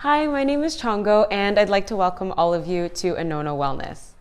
Hi, my name is Chongo, and I'd like to welcome all of you to Anona Wellness.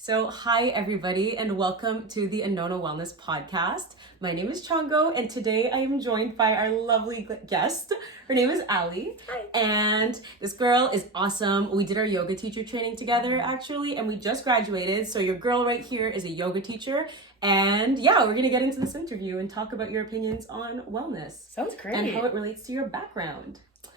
So, hi everybody, and welcome to the Anona Wellness podcast. My name is Chongo, and today I am joined by our lovely guest. Her name is Ali. Hi. And this girl is awesome. We did our yoga teacher training together, actually, and we just graduated. So your girl right here is a yoga teacher. And yeah, we're gonna get into this interview and talk about your opinions on wellness. Sounds great. And how it relates to your background.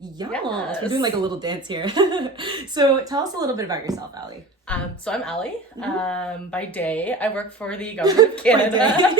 Yes. We're Yes. doing like a little dance here. So tell us a little bit about yourself, Ali. So I'm Ali. By day, I work for the government of Canada.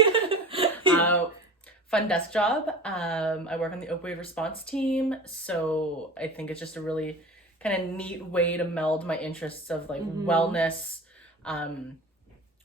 Fun desk job. I work on the opioid response team. So I think it's just a really kind of neat way to meld my interests of like wellness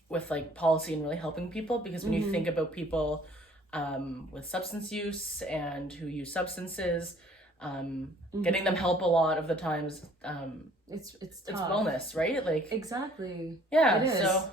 with like policy and really helping people. Because when you think about people with substance use and who use substances, getting them help a lot of the times, It's it's wellness, right? Like exactly. yeah, It is. so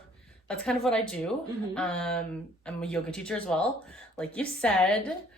that's kind of what I do. I'm a yoga teacher as well, like you said.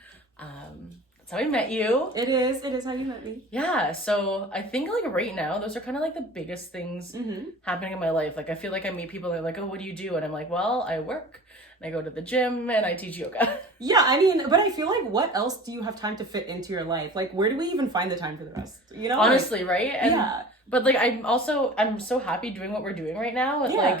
That's how I met you. It is how you met me. Yeah, so I think like right now those are kind of like the biggest things happening in my life. Like I feel like I meet people and they're like, oh, what do you do? And I'm like, well, I work and I go to the gym and I teach yoga. Yeah, I mean, but I feel like what else do you have time to fit into your life? Like, where do we even find the time for the rest? You know, Honestly, right? And yeah. But like I'm so happy doing what we're doing right now. And Yeah. like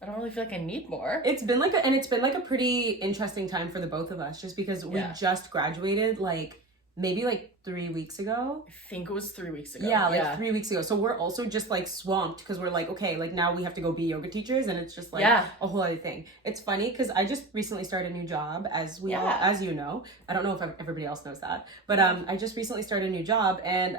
I don't really feel like I need more. It's been like a pretty interesting time for the both of us, just because we just graduated like maybe like 3 weeks ago. I think it was 3 weeks ago. Yeah, like 3 weeks ago. So we're also just like swamped because we're like, okay, like now we have to go be yoga teachers, and it's just like a whole other thing. It's funny because I just recently started a new job, as you know. I don't know if everybody else knows that, but I just recently started a new job, and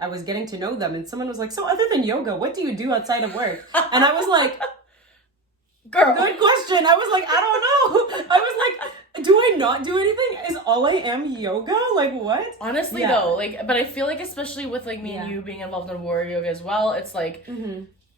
I was getting to know them, and someone was like, so other than yoga, what do you do outside of work? And I was like, girl, good question. I was like, I don't know. I was like, do I not do anything? Is all I am yoga? Like what? Honestly though, like, but I feel like especially with like me and you being involved in warrior yoga as well, it's like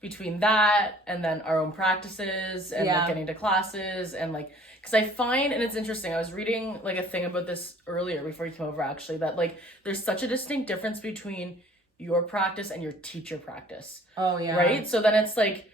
between that and then our own practices and like getting to classes and like, because I find, and it's interesting, I was reading like a thing about this earlier before you came over actually, that like there's such a distinct difference between your practice and your teacher practice. Oh yeah. Right? So then it's like,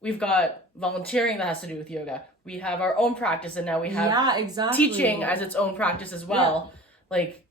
we've got volunteering that has to do with yoga. We have our own practice, and now we have teaching as its own practice as well. Yeah. Like,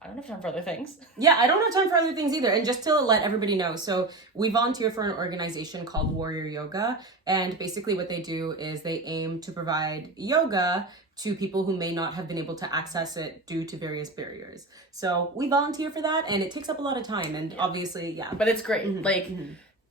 I don't have time for other things. Yeah, I don't have time for other things either. And just to let everybody know, so we volunteer for an organization called Warrior Yoga. And basically what they do is they aim to provide yoga to people who may not have been able to access it due to various barriers. So we volunteer for that, and it takes up a lot of time. And obviously, But it's great.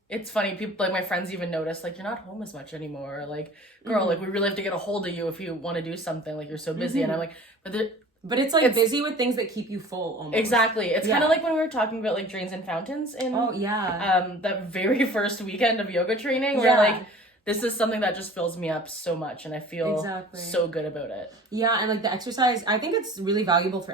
It's funny, people, like my friends even notice, like, you're not home as much anymore. Like, girl, like, we really have to get a hold of you if you want to do something. Like, you're so busy. And I'm like, but it's like busy with things that keep you full almost. Exactly. It's kind of like when we were talking about, like, drains and fountains in that very first weekend of yoga training. Where, like, this is something that just fills me up so much, and I feel so good about it. Yeah, and like the exercise, I think it's really valuable for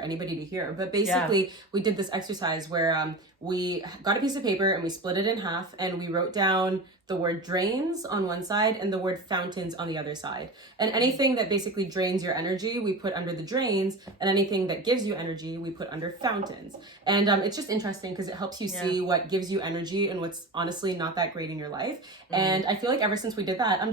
anybody to hear. But basically, we did this exercise where we got a piece of paper and we split it in half, and we wrote down the word drains on one side and the word fountains on the other side. And anything that basically drains your energy, we put under the drains, and anything that gives you energy, we put under fountains. And it's just interesting because it helps you see what gives you energy and what's honestly not that great in your life. And I feel like ever since we did that, I'm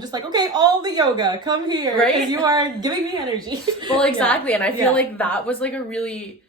just like, okay, all the yoga, come here, because you are giving me energy. Well, exactly. And I feel like that was like a really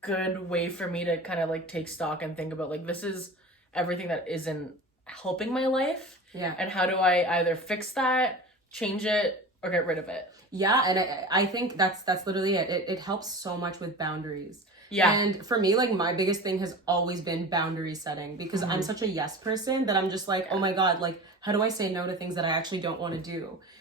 good way for me to kind of like take stock and think about like, this is everything that isn't helping my life, and how do I either fix that, change it, or get rid of it. And I think that's literally it helps so much with boundaries. And for me, like my biggest thing has always been boundary setting, because I'm such a yes person that I'm just like, oh my god, like how do I say no to things that I actually don't want to do?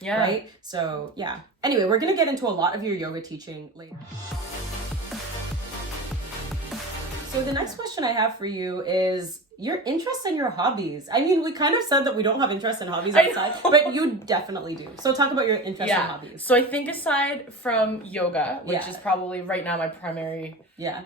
Right? So anyway, we're gonna get into a lot of your yoga teaching later. So the next question I have for you is your interest in your hobbies. I mean, we kind of said that we don't have interest in hobbies outside, but you definitly do. So talk about your interest in hobbies. So I think aside from yoga, which is probably right now my primary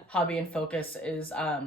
hobby and focus, is I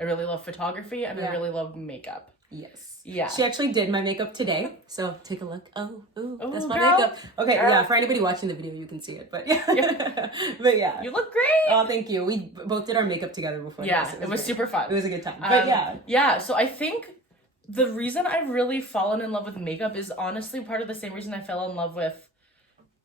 really love photography and I really love makeup. Yes. Yeah. She actually did my makeup today. So take a look. Oh, that's my girl. makeup. Okay, Girl. yeah, for anybody watching the video, you can see it. But yeah. But yeah. You look great. Oh, thank you. We both did our makeup together before. Yeah, this. it was super fun. It was a good time. But yeah. Yeah, so I think the reason I've really fallen in love with makeup is honestly part of the same reason I fell in love with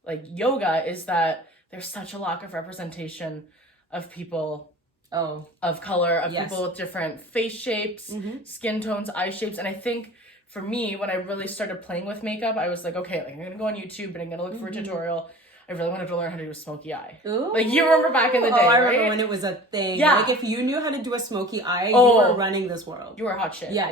like yoga, is that there's such a lack of representation of people of color, of people with different face shapes, skin tones, eye shapes. And I think for me, when I really started playing with makeup, I was like, okay, like I'm gonna go on YouTube and I'm gonna look for a tutorial. I really wanted to learn how to do a smoky eye. Ooh. Like, you remember back in the day, I right? remember when it was a thing. Yeah. Like, if you knew how to do a smoky eye, you were running this world. You were hot shit. Yeah,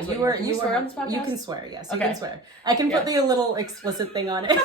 you were. Can you swear on this podcast? You can swear, yes. Okay. You can swear. I can put the little explicit thing on it.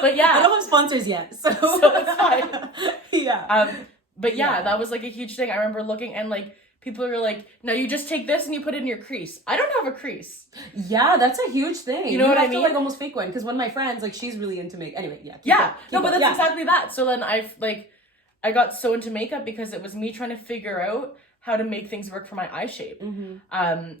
But yeah. I don't have sponsors yet, so it's fine. Yeah. But yeah, that was like a huge thing. I remember looking and like people are like, no, you just take this and you put it in your crease. I don't have a crease. Yeah, that's a huge thing. You know what I mean? You have to like almost fake one, because one of my friends, like, she's really into makeup. Anyway, yeah. But that's exactly that. So then I got so into makeup because it was me trying to figure out how to make things work for my eye shape, and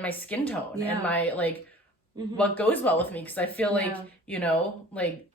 my skin tone, and my like what goes well with me. Because I feel like, you know, like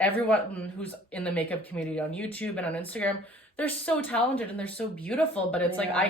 everyone who's in the makeup community on YouTube and on Instagram, they're so talented and they're so beautiful, but it's like I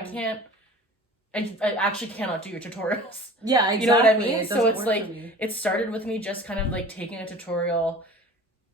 actually cannot do your tutorials. Yeah, exactly. You know what I mean? So it's like, it started with me just kind of like taking a tutorial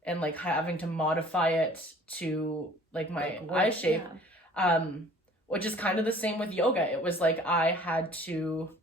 and like having to modify it to like my eye shape. Which is kind of the same with yoga. It was like I had to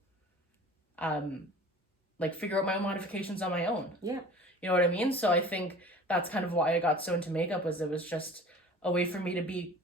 like figure out my own modifications on my own. Yeah. You know what I mean? So I think that's kind of why I got so into makeup, was it was just a way for me to be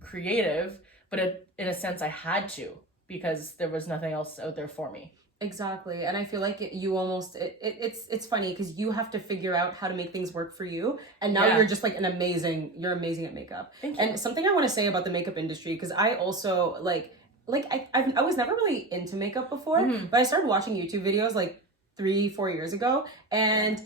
creative, but in a sense I had to, because there was nothing else out there for me. Exactly. And I feel like it's funny because you have to figure out how to make things work for you, and now you're just like you're amazing at makeup. Thank you. And something I want to say about the makeup industry, because I also I was never really into makeup before, but I started watching YouTube videos like 3-4 years ago, and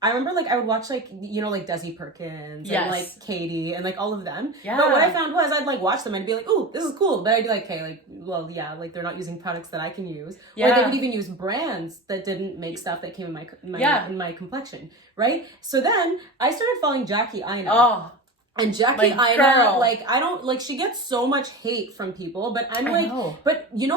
I remember like I would watch like, you know, like Desi Perkins and like Katie and like all of them. Yeah. But what I found was I'd like watch them and be like, ooh, this is cool. But I'd be like, okay, like, well, yeah, like they're not using products that I can use. Yeah. Or they would even use brands that didn't make stuff that came in my complexion, right? So then I started following Jackie Aina. Oh. And Jackie Aina, like, I don't, like, she gets so much hate from people, but I'm like, but you know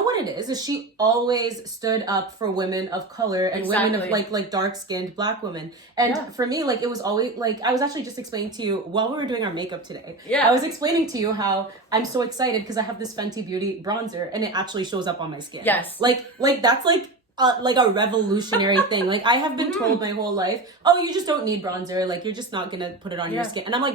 what it is she always stood up for women of color and women of, like dark-skinned Black women. And for me, like, it was always, like, I was actually just explaining to you, while we were doing our makeup today, I was explaining to you how I'm so excited because I have this Fenty Beauty bronzer, and it actually shows up on my skin. Yes. Like, that's, like a revolutionary thing. Like, I have been told my whole life, oh, you just don't need bronzer, like, you're just not gonna put it on your skin. And I'm like,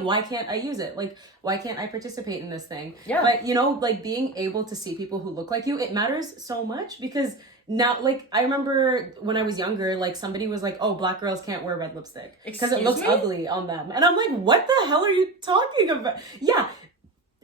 why can't I use it? Like, why can't I participate in this thing? But, you know, like, being able to see people who look like you, it matters so much, because now, like, I remember when I was younger, like, somebody was like, oh, Black girls can't wear red lipstick because it looks ugly on them. And I'm like, what the hell are you talking about? Yeah.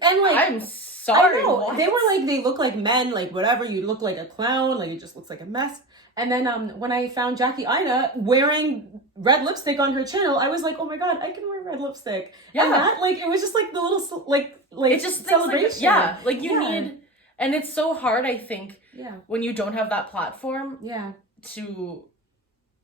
And like, I'm sorry. I know. What? They were like, they look like men, like whatever. You look like a clown, like it just looks like a mess. And then when I found Jackie Aina wearing red lipstick on her channel, I was like, oh my God, I can wear red lipstick. Yeah. And that, like, it was just like the little, like it's just celebration. Like you need, and it's so hard, I think, when you don't have that platform to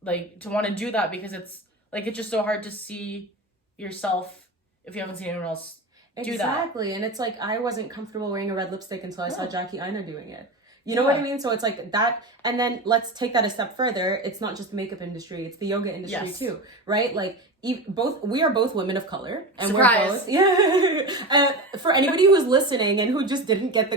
want to do that, because it's like, it's just so hard to see yourself if you haven't seen anyone else do that. Exactly. And it's like, I wasn't comfortable wearing a red lipstick until I saw Jackie Aina doing it. You know what I mean? So it's like that. And then let's take that a step further. It's not just the makeup industry, it's the yoga industry too, right? Like, we are both women of color, and surprise. We're both for anybody who's listening and who just didn't get the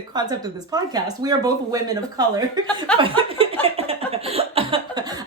concept of this podcast, we are both women of color.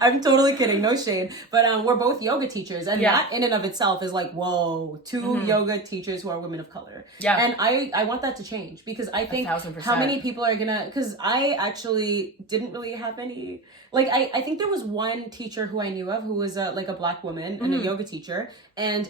I'm totally kidding, no shade, but we're both yoga teachers, and that in and of itself is like, whoa, two yoga teachers who are women of color. And I want that to change, because I think 1,000%. How many people are gonna, because I actually didn't really have any, like, I think there was one teacher who I knew of who was like a Black woman and a yoga teacher, and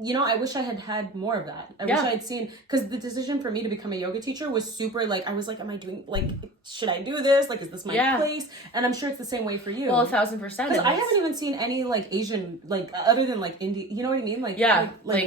you know, I wish I had had more of that. I wish I had seen, because the decision for me to become a yoga teacher was super, like, I was like, am I doing, like, should I do this? Like, is this my place? And I'm sure it's the same way for you. Well, 1,000%. Because I haven't even seen any, like, Asian, like, other than, like, Indian, you know what I mean? Like,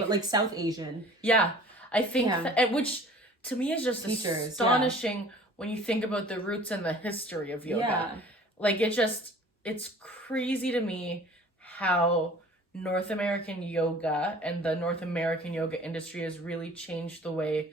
like South Asian. Yeah. I think, which to me is just astonishing when you think about the roots and the history of yoga. like it's crazy to me how North American yoga and the North American yoga industry has really changed the way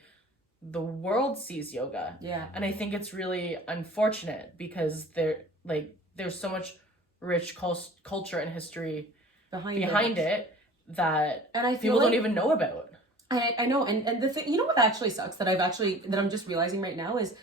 the world sees yoga. Yeah. And I think it's really unfortunate because there's so much rich culture and history behind it that and I feel people don't even know about. I know, and the thing, you know what actually sucks that I'm just realizing right now is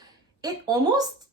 it almost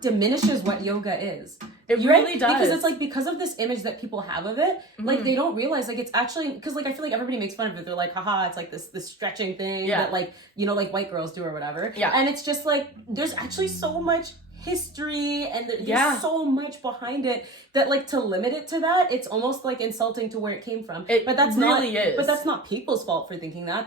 diminishes what yoga is. It really does. Because it's like, because of this image that people have of it, like they don't realize like it's actually, because like I feel like everybody makes fun of it. They're like, haha, it's like this stretching thing that like, you know, like white girls do or whatever. Yeah. And it's just like, there's actually so much history and there's so much behind it that like to limit it to that, it's almost like insulting to where it came from. But that's really is. But that's not people's fault for thinking that.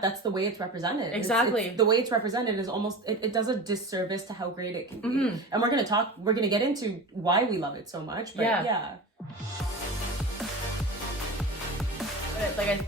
That's the way it's represented. Exactly. It's the way it's represented is almost, it does a disservice to how great it can be. And we're gonna get into why we love it so much. But yeah.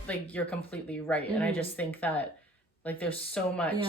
Like you're completely right. And I just think that like there's so much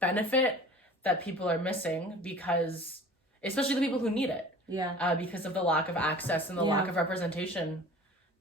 benefit that people are missing because, especially the people who need it. Yeah. Because of the lack of access and the lack of representation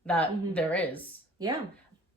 that there is. Yeah.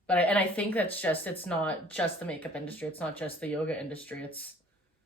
But I think it's not just the makeup industry. It's not just the yoga industry. It's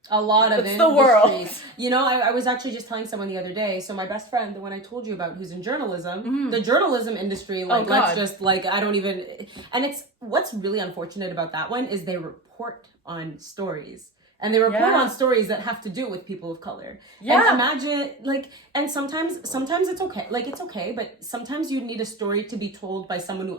a lot of the world. You know, I was actually just telling someone the other day. So my best friend, the one I told you about, who's in journalism, the journalism industry, like let's just like, I don't even, and it's, what's really unfortunate about that one is they report on stories. And they report on stories that have to do with people of color. Yeah. And imagine, like, and sometimes it's okay. Like, it's okay, but sometimes you need a story to be told by someone who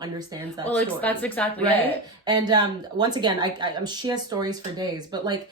understands that story. Well, that's exactly it. And once again, she has stories for days, but, like,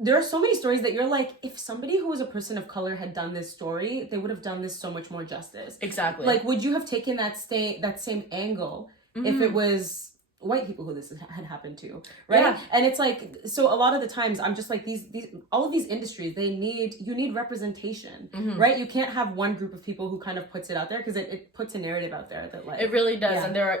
there are so many stories that you're like, if somebody who was a person of color had done this story, they would have done this so much more justice. Exactly. Like, would you have taken that same angle if it was white people who this had happened to, right? Yeah. And it's like, so a lot of the times I'm just like, these all of these industries, you need representation, right? You can't have one group of people who kind of puts it out there, because it puts a narrative out there that like, it really does. And there are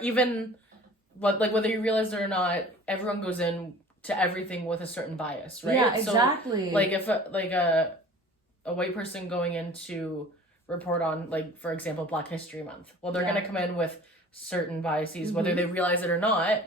even whether you realize it or not, everyone goes in to everything with a certain bias, right? Yeah, exactly. So, like if a white person going in to report on, like, for example, Black History Month, well, they're gonna come in with certain biases, whether they realize it or not,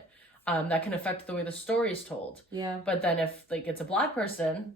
that can affect the way the story is told. Yeah. But then if like it's a Black person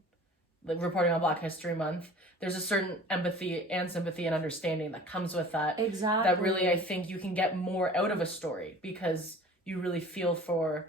like reporting on Black History Month, there's a certain empathy and sympathy and understanding that comes with that. Exactly. That really, I think you can get more out of a story because you really feel for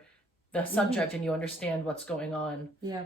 the subject and you understand what's going on. Yeah.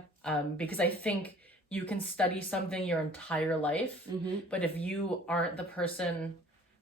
Because I think you can study something your entire life, but if you aren't the person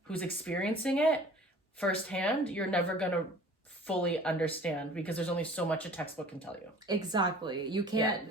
who's experiencing it firsthand, you're never going to fully understand, because there's only so much a textbook can tell you. Exactly. You can't,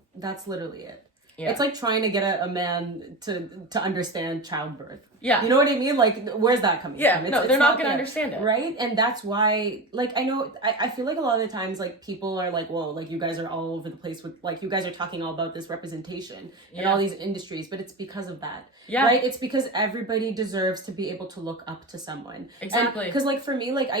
that's literally it. Yeah. It's like trying to get a man to understand childbirth. Yeah. You know what I mean? Like, where's that coming from? No, they're not going to understand it. Right? And that's why, like, I know, I feel like a lot of the times, like, people are like, whoa, like, you guys are all over the place with, like, you guys are talking all about this representation in all these industries, but it's because of that. Yeah. Right? It's because everybody deserves to be able to look up to someone. Exactly. Because, like, for me, like, I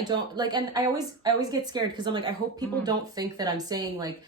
don't, like, and I always get scared because I'm like, I hope people don't think that I'm saying, like,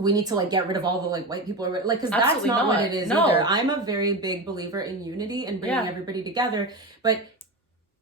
we need to like get rid of all the like white people, or like, because that's not what it is either. I'm a very big believer in unity and bringing everybody together, but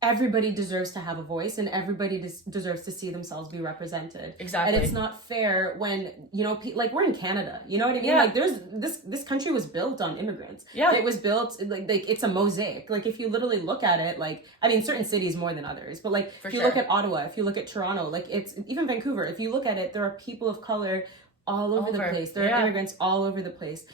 everybody deserves to have a voice and everybody deserves to see themselves be represented. Exactly. And it's not fair when, you know, like we're in Canada, you know what I mean? Like there's this country was built on immigrants. Yeah. It was built like it's a mosaic. Like if you literally look at it, like, I mean, certain cities more than others, but like if you look at Ottawa, if you look at Toronto, like it's even Vancouver, if you look at it, there are people of color all over the place. There are immigrants all over the place.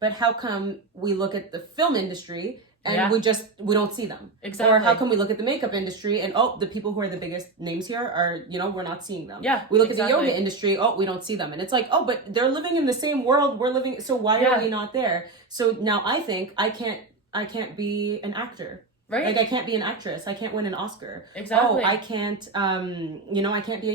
But how come we look at the film industry and we don't see them? Exactly. Or how come we look at the makeup industry and the people who are the biggest names here are, you know, we're not seeing them. Yeah. We look at the yoga industry, we don't see them. And it's like, but they're living in the same world we're living, so why are we not there? So now I think I can't be an actor. Right. Like I can't be an actress. I can't win an Oscar. Exactly. I can't, I can't be a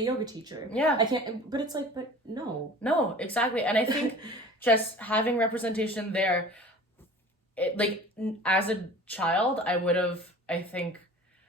yoga teacher. Yeah. I can't, but it's like, but no. No, exactly. And I think just having representation there, like as a child, I think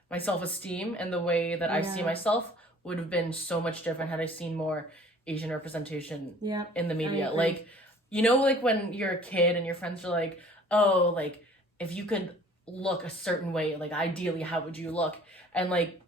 my self-esteem and the way that I see myself would have been so much different had I seen more Asian representation in the media. Like, you know, like when you're a kid and your friends are like, oh, like if you could look a certain way, like ideally how would you look? And like,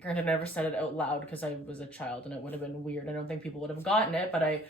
granted, I never said it out loud because I was a child and it would have been weird. I don't think people would have gotten it, but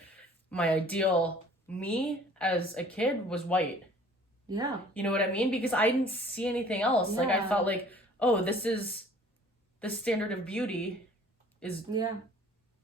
my ideal me as a kid was white. Yeah. You know what I mean? Because I didn't see anything else. Yeah. Like I felt like, oh, the standard of beauty is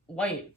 white.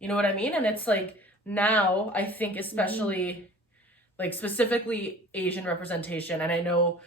You know what I mean? And it's like now I think especially like specifically Asian representation, and I know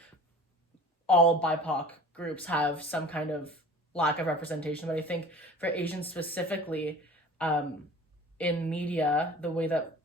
all BIPOC groups have some kind of lack of representation, but I think for Asians specifically, in media, the way that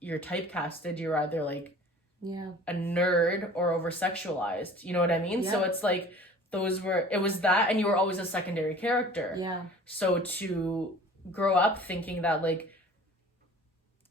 you're typecasted, you're either like a nerd or over sexualized. You know what I mean? So it's like it was that, and you were always a secondary character. Yeah. So to grow up thinking that like,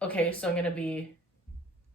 okay, so I'm gonna be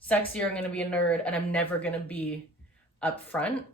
sexy or I'm gonna be a nerd and I'm never gonna be up front,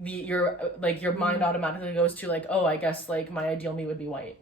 your mind automatically goes to like, oh, I guess like my ideal me would be white.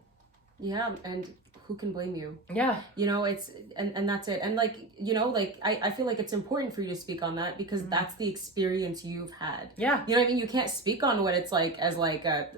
Yeah, and who can blame you? Yeah. You know, it's, and that's it. And like, you know, like, I feel like it's important for you to speak on that because that's the experience you've had. Yeah. You know what I mean? You can't speak on what it's like as like a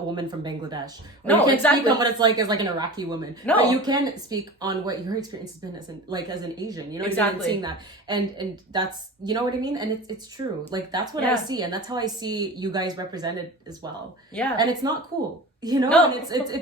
woman from Bangladesh. Or No, you can't exactly. speak on what it's like as like an Iraqi woman. No. But you can speak on what your experience has been as an Asian, you know what I mean? And seeing that. And that's, you know what I mean? And it's true. Like, that's what I see. And that's how I see you guys represented as well. Yeah. And it's not cool. You know,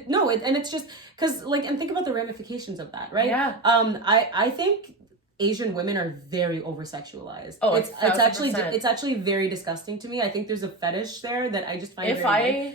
no. And it's just because like, and think about the ramifications of that, right? Yeah. I think Asian women are very over sexualized. Oh, it's actually very disgusting to me. I think there's a fetish there that I just find. I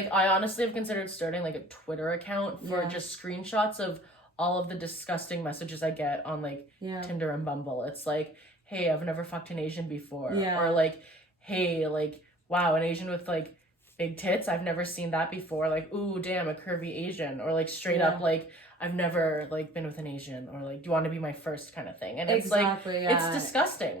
honestly have considered starting like a Twitter account for just screenshots of all of the disgusting messages I get on like Tinder and Bumble. It's like, hey, I've never fucked an Asian before, or like, hey, like, wow, an Asian with like big tits, I've never seen that before, like, ooh, damn, a curvy Asian, or like straight up like, I've never like been with an Asian, or like, do you want to be my first kind of thing? And it's like, it's disgusting.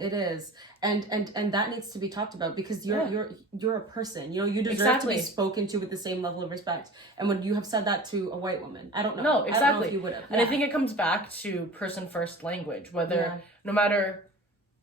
It is. And that needs to be talked about because you're a person, you know, you deserve to be spoken to with the same level of respect. And when you have said that to a white woman, I don't know. No, exactly. I don't know if you would have. And I think it comes back to person first language, whether no matter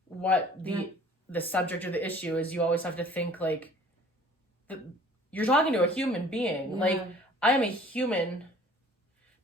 what the subject or the issue is, you always have to think like, you're talking to a human being. Like, I am a human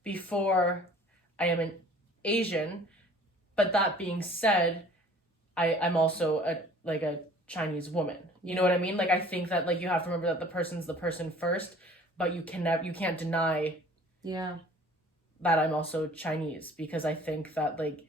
before I am an Asian, but that being said, I'm also a Chinese woman. You know what I mean? Like, I think that like you have to remember that the person's the person first, but you can't deny that I'm also Chinese, because I think that like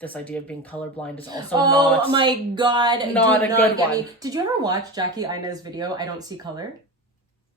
this idea of being colorblind is also oh my god, not a good one. Did you ever watch Jackie Ina's video, I Don't See Color?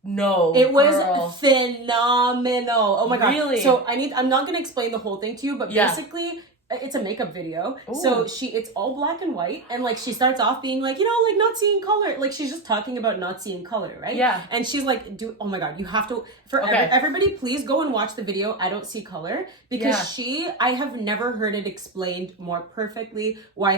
No, it was phenomenal. Oh my god! Really? So I'm not gonna explain the whole thing to you, but basically, it's a makeup video. Ooh. So it's all black and white, and like she starts off being like, you know, like not seeing color. Like she's just talking about not seeing color, right? Yeah. And she's like, oh my god, you have to everybody, please go and watch the video. I Don't See Color, because I have never heard it explained more perfectly why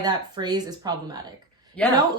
that phrase is problematic. Yeah. You know,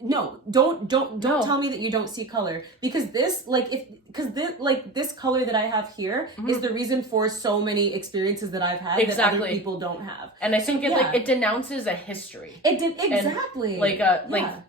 no, don't tell me that you don't see color, because this this color that I have here is the reason for so many experiences that I've had that other people don't have. And I think it denounces a history. It did exactly. And,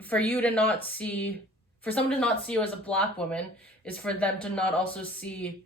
for someone to not see you as a black woman is for them to not also see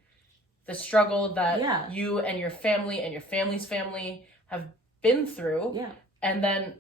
the struggle that you and your family and your family's family have been through. Yeah. And then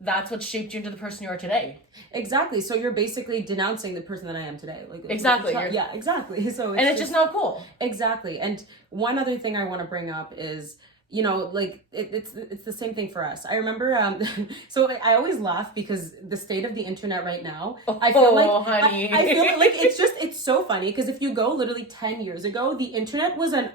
that's what shaped you into the person you are today. Exactly. So you're basically denouncing the person that I am today. Exactly. Exactly. So it's just not cool. Exactly. And one other thing I want to bring up is, you know, like it's the same thing for us. I remember, so I always laugh because the state of the internet right now, I feel honey. I feel like it's so funny, because if you go literally 10 years ago, the internet was an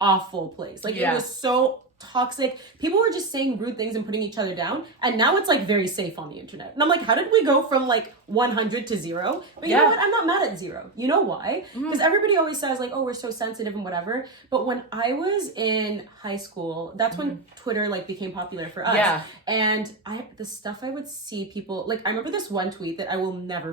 awful place. Like it was so toxic. People were just saying rude things and putting each other down, and now it's like very safe on the internet. And I'm like, how did we go from like 100 to 0? But you know what? I'm not mad at 0. You know why? Because everybody always says like, oh, we're so sensitive and whatever. But when I was in high school, that's when Twitter like became popular for us. Yeah. And the stuff I would see people like, I remember this one tweet that I will never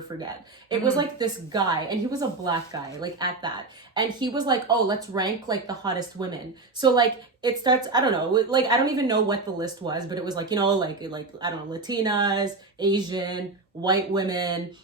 forget. It was like this guy, and he was a black guy, like at that. And he was like, oh, let's rank like the hottest women. So like it starts, I don't know, like, I don't even know what the list was, but it was like, you know, like, I don't know, Latinas, Asian, white women,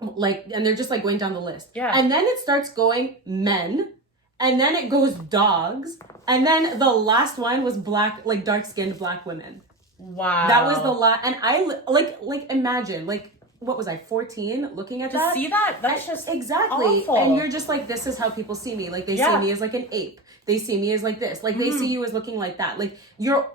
like, and they're just like going down the list. Yeah. And then it starts going men, and then it goes dogs, and then the last one was black, like dark-skinned black women. Wow. That was the last, and I like imagine, like, what was I, 14, looking at that? To see that, that's just exactly awful. And you're just like, this is how people see me. Like, they see me as like an ape. They see me as like this. Like, they see you as looking like that. Like, your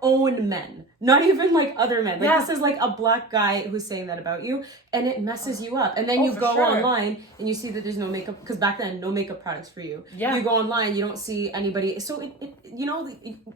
own men. Not even like other men. Like, this is like a black guy who's saying that about you. And it messes you up. And then you go online and you see that there's no makeup. Because back then, no makeup products for you. Yeah. You go online, you don't see anybody. So, you know,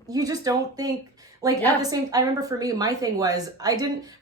you just don't think... Like, at the same, I remember for me, my thing was,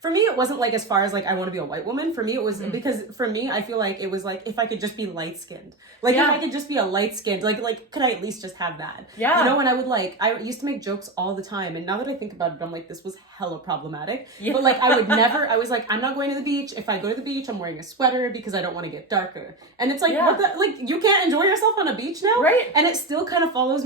for me, it wasn't like as far as like, I want to be a white woman. For me, it was, because for me, I feel like it was like, if I could just be light-skinned. Like, if I could just be a light-skinned, like, could I at least just have that? Yeah. You know, and I would like, I used to make jokes all the time. And now that I think about it, I'm like, this was hella problematic. Yeah. But like, I would never, I was like, I'm not going to the beach. If I go to the beach, I'm wearing a sweater because I don't want to get darker. And it's like, what the, like, you can't enjoy yourself on a beach now? Right. And it still kind of follows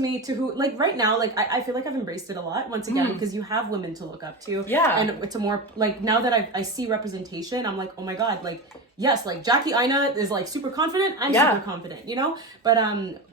me to who, like, right now, like, I feel like I've embraced it a lot, once again, because you have women to look up to. Yeah. And it's a more, like, now that I see representation, I'm like, oh my God, like, yes, like, Jackie Aina is, like, super confident. I'm super confident, you know? But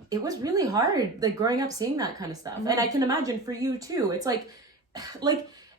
it was really hard, like, growing up seeing that kind of stuff. And I can imagine for you, too. It's like,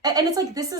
and it's like, this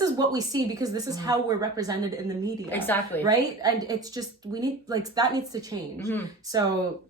is what we see because this is how we're represented in the media. Exactly. Right? And it's just, we need, like, that needs to change. So...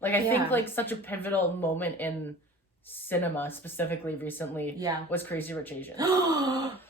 Like, I think, like, such a pivotal moment in cinema, specifically recently, was Crazy Rich Asians.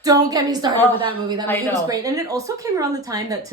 Don't get me started with that movie. That movie was great. And it also came around the time that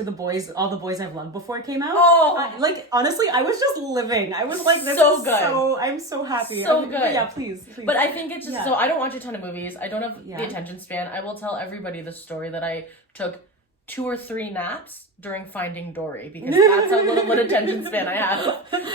All the Boys I've Loved Before came out. Like, honestly, I was just living. I was like, this is good. I'm so happy. So good. Yeah, please. But I think it's just, so I don't watch a ton of movies. I don't have the attention span. I will tell everybody the story that I took 2 or 3 naps during Finding Dory because that's how little attention span I have.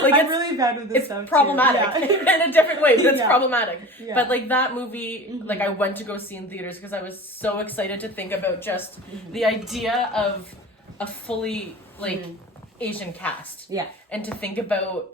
Like, I'm really bad with this stuff. It's problematic in a different way, but it's problematic. Yeah. But like that movie, like I went to go see in theaters because I was so excited to think about just the idea of a fully like Asian cast. Yeah. And to think about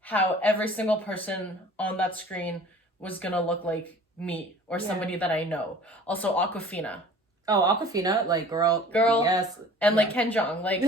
how every single person on that screen was gonna look like me or somebody that I know. Also Awkwafina. Oh, Awkwafina, like, girl, yes. And, like, Ken Jeong, like,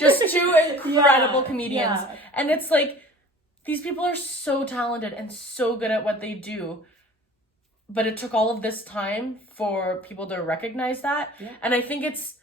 just 2 incredible comedians. Yeah. And it's, like, these people are so talented and so good at what they do. But it took all of this time for people to recognize that. Yeah. And I think it's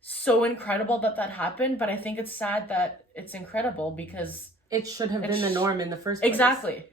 so incredible that happened, but I think it's sad that it's incredible because... It should have been the norm in the first place. Exactly.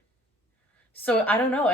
So, I don't know,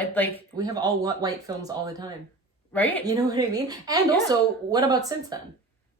we have all white films all the time. Right? You know what I mean? And also, what about since then?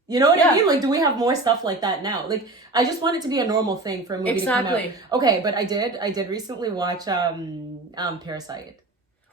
You know what I mean? Like, do we have more stuff like that now? Like, I just want it to be a normal thing for a movie to come out. Okay, but I did recently watch Parasite.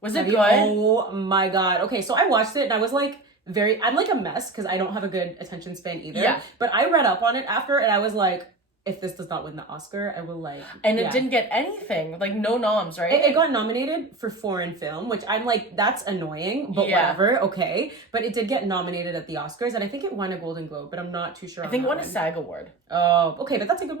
Was it good? Oh my God. Okay, so I watched it and I was like, I'm like a mess because I don't have a good attention span either. Yeah. But I read up on it after and I was like, if this does not win the Oscar, I will like... And it didn't get anything. Like, no noms, right? It got nominated for foreign film, which I'm like, that's annoying, but whatever, okay. But it did get nominated at the Oscars, and I think it won a Golden Globe, but I'm not too sure. I think it won a SAG award. Oh, okay, but that's a good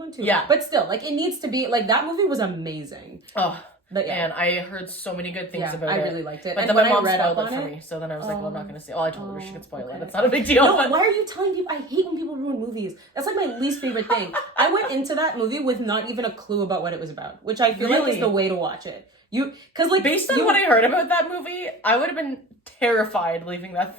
one too. Yeah. But still, like, it needs to be... Like, that movie was amazing. Oh, but and I heard so many good things about it. I really liked it. But then my mom spoiled it for me, so then I was like, well, I'm not going to say... Oh, I told her she could spoil it. It's not a big deal. No, why are you telling people? I hate when people ruin movies. That's like my least favorite thing. I went into that movie with not even a clue about what it was about, which I feel like is the way to watch it. Because like... Based on what I heard about that movie, I would have been terrified leaving that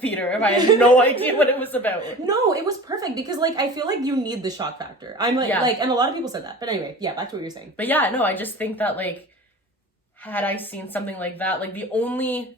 theater if I had no idea what it was about. No, it was perfect because like I feel like you need the shock factor. I'm like, and a lot of people said that. But anyway, back to what you're saying. But yeah, no, I just think that like... Had I seen something like that, like the only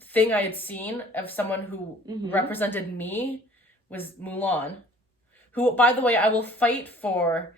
thing I had seen of someone who represented me was Mulan, who, by the way, I will fight for.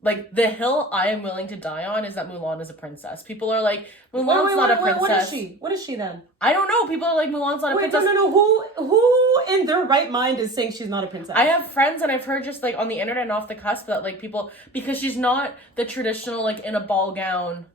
Like, the hill I am willing to die on is that Mulan is a princess. People are like, Mulan's not a princess. What is she? What is she then? I don't know. People are like, Mulan's not a princess. No. Who in their right mind is saying she's not a princess? I have friends and I've heard just like on the internet and off the cusp that like people, because she's not the traditional like in a ball gown.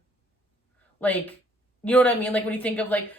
Like, you know what I mean? Like, when you think of, like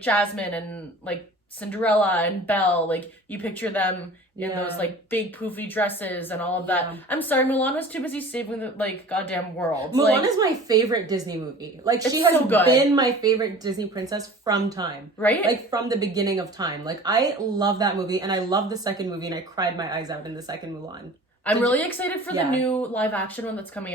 Jasmine and, like, Cinderella and Belle, like you picture them in those like big poofy dresses and all of that. I'm sorry, Mulan was too busy saving the like goddamn world. Mulan like, is my favorite Disney movie. Like she has been my favorite Disney princess from time. Right? Like from the beginning of time. Like I love that movie, and I love the second movie, and I cried my eyes out in the second Mulan. I'm really excited for the new live action one that's coming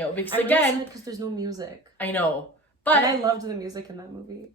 out because again, because there's no music. I know, but and I loved the music in that movie.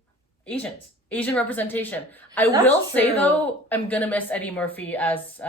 Asian representation. I will say though, I'm gonna miss Eddie Murphy as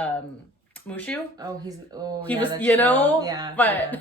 Mushu. He was, you know, but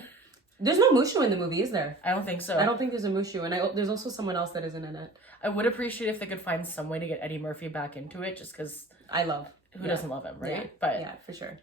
there's no Mushu in the movie, is there? I don't think so. I don't think there's a Mushu, and there's also someone else that isn't in it. I would appreciate if they could find some way to get Eddie Murphy back into it, just because who doesn't love him, right? Yeah. But yeah, for sure.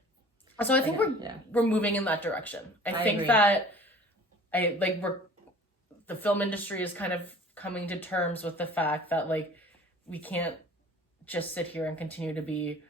So I think we're moving in that direction. I think agree. That the film industry is kind of coming to terms with the fact that like we can't just sit here and continue to be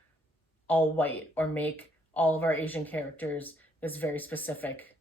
all white or make all of our Asian characters this very specific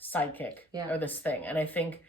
sidekick or this thing. And I think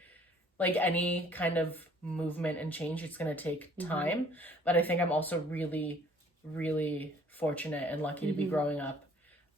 like any kind of movement and change, it's going to take time. But I think I'm also really, really fortunate and lucky to be growing up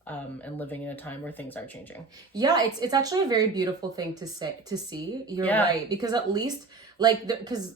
and living in a time where things are changing. Yeah, it's actually a very beautiful thing to see. You're right, because at least like because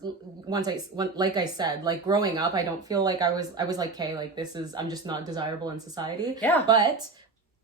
like I said, like growing up, I don't feel like I was like, okay, like I'm just not desirable in society. Yeah, but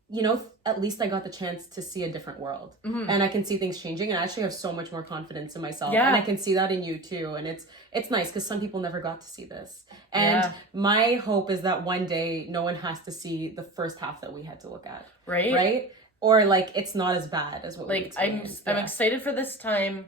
you know, at least I got the chance to see a different world, and I can see things changing, and I actually have so much more confidence in myself, and I can see that in you too, and it's nice because some people never got to see this, and my hope is that one day no one has to see the first half that we had to look at, right, or like it's not as bad as what like I'm excited for this time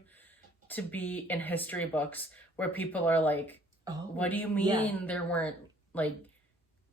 to be in history books where people are like, oh, what do you mean there weren't like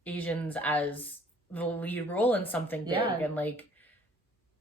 Asians as the lead role in something big and like,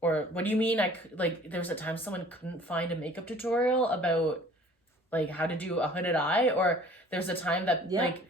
or what do you mean there was a time someone couldn't find a makeup tutorial about like how to do a hooded eye, or there's a time that like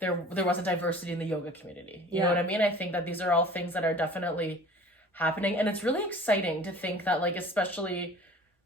there wasn't diversity in the yoga community. You know what I mean? I think that these are all things that are definitely happening, and it's really exciting to think that like, especially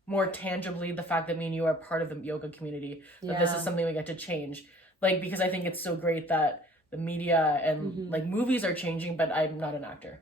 more tangibly, the fact that me and you are part of the yoga community, that this is something we get to change, like, because I think it's so great that the media and like movies are changing, but I'm not an actor.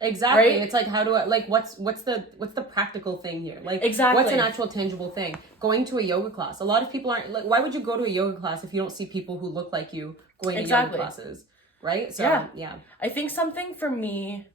Exactly. Right? It's like, how do I, like, what's the practical thing here? Like, what's an actual tangible thing? Going to a yoga class. A lot of people aren't like, why would you go to a yoga class if you don't see people who look like you going to yoga classes? Right? So, yeah. I think something for me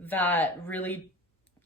that really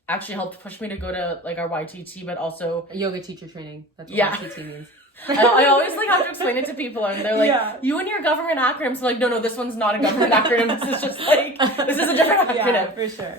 actually helped push me to go to like our YTT, but also a yoga teacher training. That's what YTT means. I always like have to explain it to people, and they're like, you and your government acronyms. I'm like, no, this one's not a government acronym. This is just like, this is a different acronym. Yeah, for sure.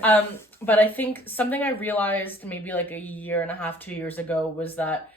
But I think something I realized maybe like a year and a half, 2 years ago was that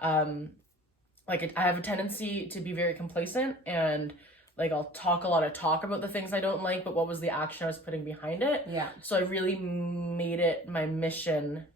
like I have a tendency to be very complacent, and like I'll talk a lot of talk about the things I don't like, but what was the action I was putting behind it? Yeah. So I really made it my mission,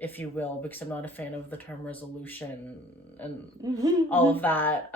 if you will, because I'm not a fan of the term resolution and all of that.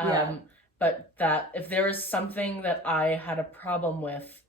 But that if there is something that I had a problem with,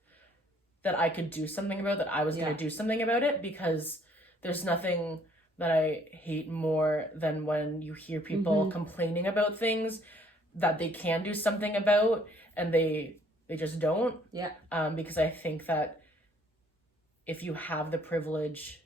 that I could do something about, that I was going to do something about it, because there's nothing that I hate more than when you hear people complaining about things that they can do something about and they just don't. Yeah. Because I think that if you have the privilege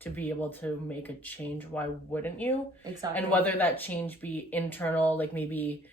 to be able to make a change, why wouldn't you? Exactly. And whether that change be internal, like maybe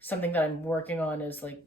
something that I'm working on is like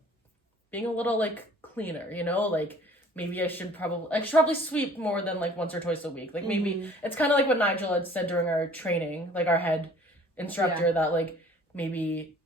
being a little like cleaner, you know, like maybe I should probably sweep more than like once or twice a week. Like maybe it's kind of like what Nigel had said during our training, like our head instructor, that like maybe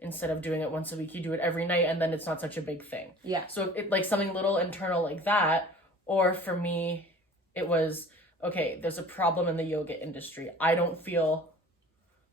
instead of doing it once a week, you do it every night, and then it's not such a big thing. Yeah. So it like something little internal like that. Or for me, it was, okay, there's a problem in the yoga industry. I don't feel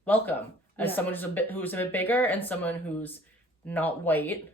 welcome as someone who's a bit bigger and someone who's not white.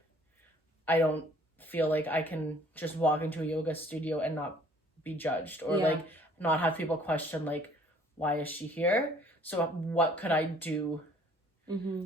I don't feel like I can just walk into a yoga studio and not be judged, or like not have people question like, why is she here? So what could I do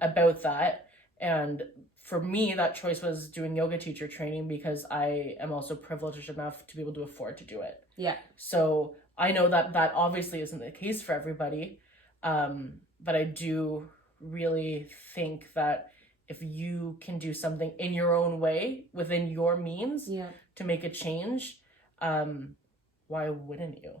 about that? And for me, that choice was doing yoga teacher training, because I am also privileged enough to be able to afford to do it. Yeah. So I know that obviously isn't the case for everybody. But I do really think that if you can do something in your own way within your means to make a change, why wouldn't you?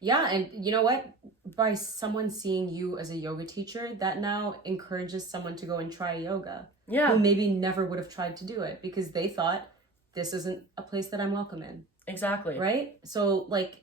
Yeah, and you know what? By someone seeing you as a yoga teacher, that now encourages someone to go and try yoga. Yeah. Who maybe never would have tried to do it because they thought this isn't a place that I'm welcome in. Exactly. Right? So like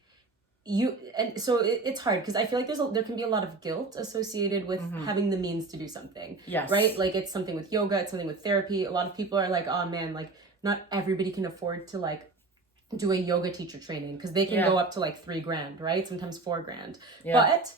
it's hard because I feel like there can be a lot of guilt associated with having the means to do something. Yes. Right? Like it's something with yoga, it's something with therapy. A lot of people are like, oh man, like not everybody can afford to like do a yoga teacher training because they can go up to like $3,000, right? Sometimes $4,000. But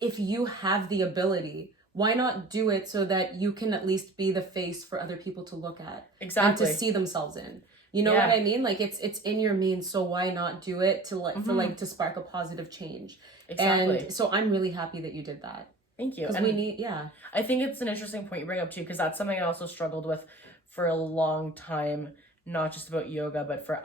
if you have the ability, why not do it so that you can at least be the face for other people to look at and to see themselves in? You know what I mean? Like it's in your means, so why not do it to like for like to spark a positive change? Exactly. And so I'm really happy that you did that. Thank you. Because we need, I think it's an interesting point you bring up too, because that's something I also struggled with for a long time, not just about yoga, but for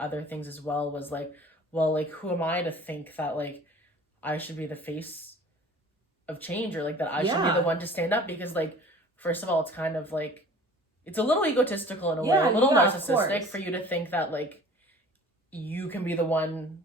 other things as well, was like, well, like, who am I to think that, like, I should be the face of change or, like, that I should be the one to stand up? Because, like, first of all, it's kind of, like, it's a little egotistical in a way, a little narcissistic for you to think that, like, you can be the one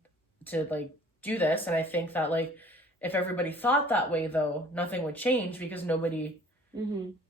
to, like, do this. And I think that, like, if everybody thought that way, though, nothing would change because nobody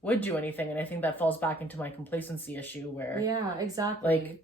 would do anything. And I think that falls back into my complacency issue where like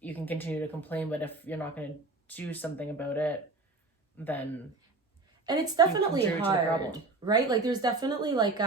you can continue to complain, but if you're not going to do something about it, then and it's definitely hard, right? Like there's definitely like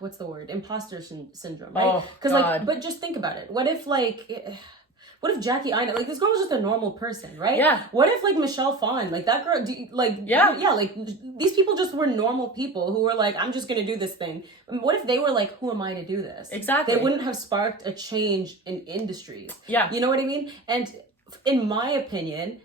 what's the word, imposter syndrome, right? Because like, but just think about it. What if Jackie Ina, like this girl was just a normal person, right? Yeah. What if like Michelle Phan, like that girl, like like these people just were normal people who were like, I'm just gonna do this thing. What if they were like, who am I to do this? Exactly. They wouldn't have sparked a change in industries. Yeah. You know what I mean? And in my opinion,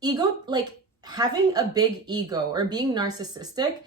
ego, like having a big ego or being narcissistic,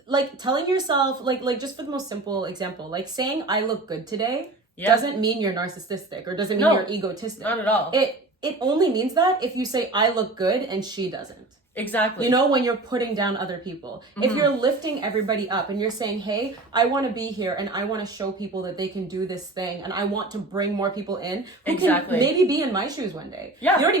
like telling yourself, like just for the most simple example, like saying I look good today. Doesn't mean you're narcissistic or doesn't mean you're egotistic. Not at all. It only means that if you say I look good and she doesn't. Exactly. You know, when you're putting down other people. If you're lifting everybody up and you're saying, hey, I want to be here and I want to show people that they can do this thing and I want to bring more people in who can maybe be in my shoes one day. Yeah. You know what I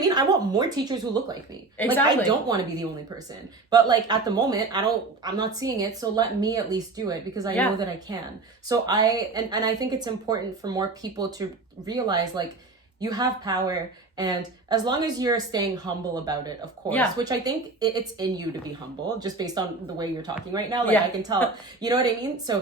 mean? I want more teachers who look like me. Like I don't want to be the only person. But like at the moment, I'm not seeing it, so let me at least do it because I know that I can. So I think it's important for more people to realize like you have power, and as long as you're staying humble about it, of course, which I think it's in you to be humble, just based on the way you're talking right now. Like I can tell, you know what I mean? So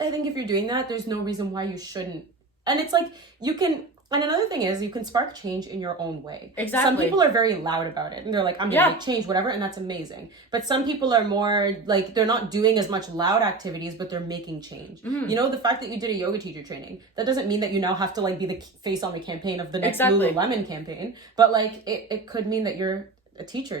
I think if you're doing that, there's no reason why you shouldn't. And it's like you can. And another thing is you can spark change in your own way. Exactly. Some people are very loud about it and they're like, I'm going to make change, whatever. And that's amazing. But some people are more like, they're not doing as much loud activities, but they're making change. You know, the fact that you did a yoga teacher training, that doesn't mean that you now have to like be the face on the campaign of the next Lululemon campaign. But like, it could mean that you're a teacher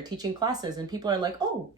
teaching classes and people are like, oh,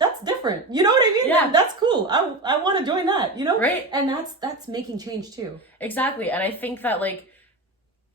that's different. You know what I mean? Yeah. That's cool. I want to join that, you know? Right. And that's making change too. Exactly. And I think that like,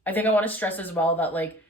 I want to stress as well that like,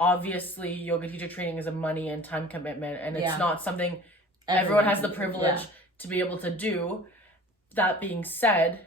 obviously yoga teacher training is a money and time commitment and it's not something everyone has the privilege to be able to do. That being said,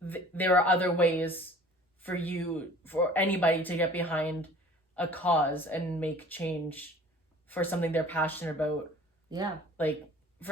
there are other ways for anybody to get behind a cause and make change for something they're passionate about. Yeah. Like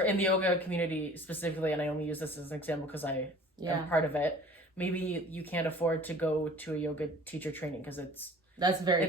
in the yoga community specifically, and I only use this as an example because I am part of it. Maybe you can't afford to go to a yoga teacher training because it's very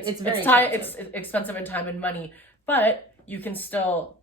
expensive in time and money, but you can still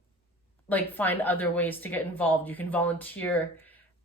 like find other ways to get involved. You can volunteer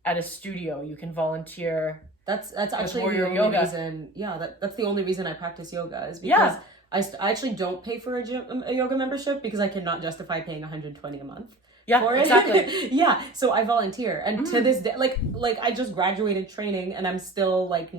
at a studio. You can volunteer. That's actually the only reason. Yeah, that's the only reason I practice yoga is because I actually don't pay for a yoga membership because I cannot justify paying $120 a month. Yeah, for it. Exactly. So I volunteer, and to this day, like I just graduated training, and I'm still like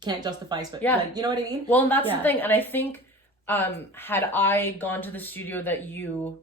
can't justify. Like, you know what I mean? Well, and that's the thing, and I think had I gone to the studio that you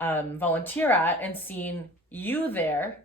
volunteer at and seen you there,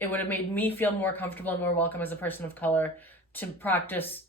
it would have made me feel more comfortable and more welcome as a person of color to practice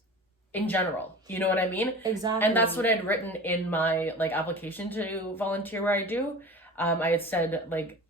in general. You know what I mean? Exactly. And that's what I had written in my like application to volunteer where I do. I had said like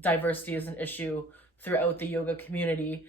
diversity is an issue throughout the yoga community.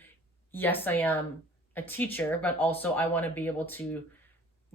Yes, I am a teacher, but also I want to be able to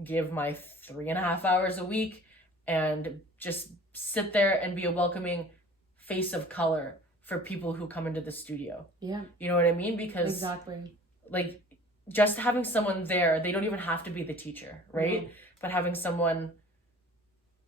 give my 3.5 hours a week and just sit there and be a welcoming face of color for people who come into the studio. Yeah. You know what I mean? Because exactly, like, just having someone there, they don't even have to be the teacher, right? Mm-hmm. But having someone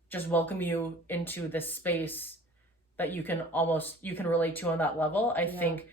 just welcome you into this space that you can relate to on that level, I think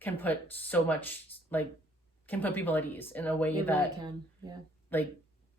can put so much, like, can put people at ease in a way it that really can. Yeah. like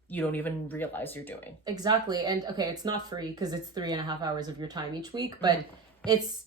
you don't even realize you're doing. Exactly. And okay, it's not free because it's 3.5 hours of your time each week, but it's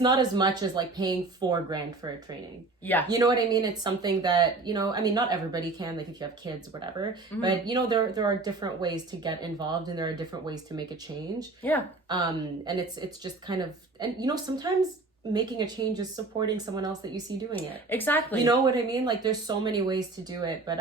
not as much as like paying $4,000 for a training. Yeah. You know what I mean? It's something that, you know, I mean, not everybody can, like if you have kids or whatever, but you know, there are different ways to get involved and there are different ways to make a change. Yeah. And it's just kind of, and you know, sometimes making a change is supporting someone else that you see doing it. Exactly. You know what I mean? Like there's so many ways to do it, but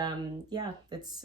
yeah, it's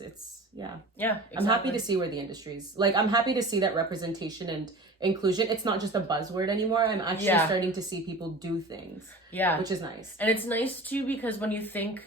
yeah. Yeah, exactly. I'm happy to see where the industry's, like, I'm happy to see that representation and inclusion, it's not just a buzzword anymore. I'm actually starting to see people do things. Yeah. Which is nice. And it's nice too because when you think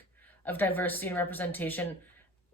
of diversity and representation,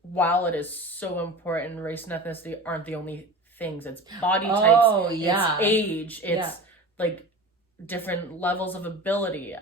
while it is so important, race and ethnicity aren't the only things. It's body types, it's age, it's like different levels of ability.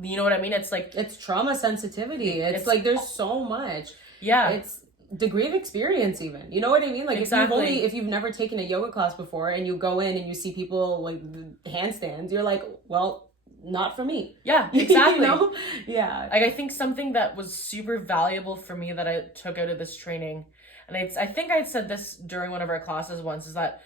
You know what I mean? It's like, it's trauma sensitivity. It's like there's so much. Yeah. It's degree of experience even. You know what I mean? Like if you've never taken a yoga class before and you go in and you see people like handstands, you're like, well, not for me. Yeah, exactly. You know? Yeah. Like I think something that was super valuable for me that I took out of this training, and I think I said this during one of our classes once, is that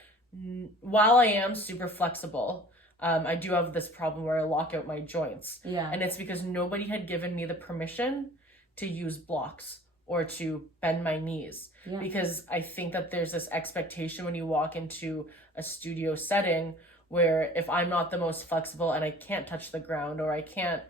while I am super flexible, I do have this problem where I lock out my joints. Yeah. And it's because nobody had given me the permission to use blocks or to bend my knees. Yeah. Because I think that there's this expectation when you walk into a studio setting where if I'm not the most flexible and I can't touch the ground or I can't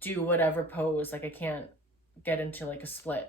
do whatever pose, like I can't get into like a split,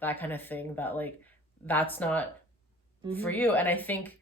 that kind of thing, that like that's not for you. And I think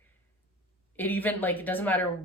it even like, it doesn't matter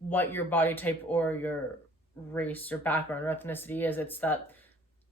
what your body type or your race or background or ethnicity is, it's that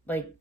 like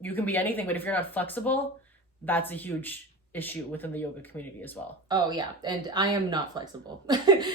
you can be anything, but if you're not flexible, that's a huge issue within the yoga community as well. Oh yeah, and I am not flexible.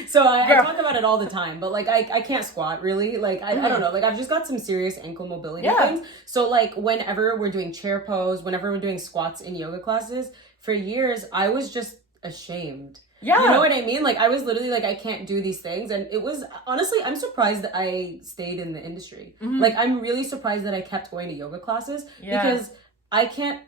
So I talk about it all the time, but like I can't squat really. Like I don't know, like I've just got some serious ankle mobility things. So like whenever we're doing chair pose, whenever we're doing squats in yoga classes, for years I was just ashamed. Yeah. You know what I mean? Like I was literally like, I can't do these things. And it was, honestly, I'm surprised that I stayed in the industry. Like I'm really surprised that I kept going to yoga classes because I can't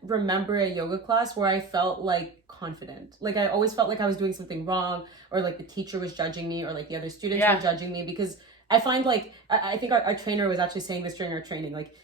remember a yoga class where I felt like confident. Like I always felt like I was doing something wrong, or like the teacher was judging me, or like the other students were judging me, because I find like, I think our trainer was actually saying this during our training, like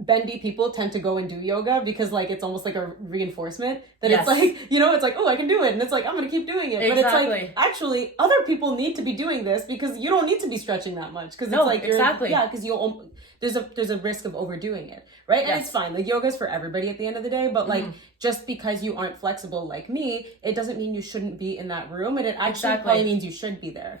bendy people tend to go and do yoga because like it's almost like a reinforcement that it's like, you know, it's like, oh, I can do it, and it's like I'm gonna keep doing it. But it's like, actually other people need to be doing this because you don't need to be stretching that much, because it's like because you'll there's a risk of overdoing it, right? And it's fine, like yoga's for everybody at the end of the day, but like just because you aren't flexible like me, it doesn't mean you shouldn't be in that room, and it actually probably means you should be there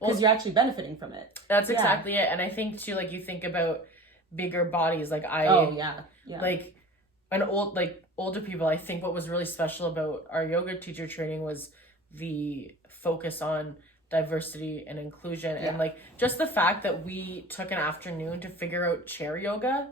because you're actually benefiting from it. That's exactly it. And I think too, like you think about bigger bodies, like like older people, I think what was really special about our yoga teacher training was the focus on diversity and inclusion, and like just the fact that we took an afternoon to figure out chair yoga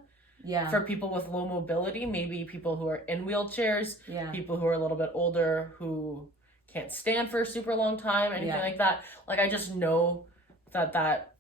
for people with low mobility, maybe people who are in wheelchairs, people who are a little bit older who can't stand for a super long time, anything like that. Like I just know that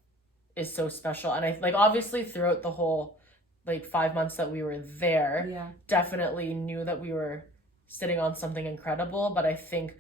is so special. And I like obviously throughout the whole like 5 months that we were there, definitely knew that we were sitting on something incredible. But I think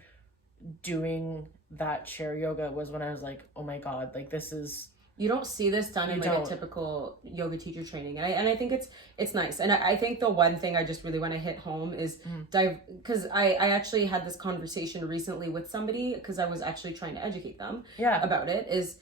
doing that chair yoga was when I was like, oh my god, like this is, you don't see this done in like a typical yoga teacher training, and I think it's nice. And I think the one thing I just really want to hit home is because I actually had this conversation recently with somebody, because I was actually trying to educate them about it, is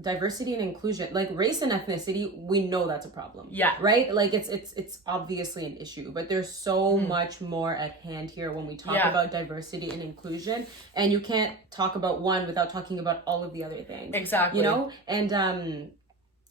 diversity and inclusion. Like race and ethnicity, we know that's a problem, right? Like it's obviously an issue, but there's so much more at hand here when we talk about diversity and inclusion, and you can't talk about one without talking about all of the other things, exactly, you know. And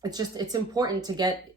it's important to get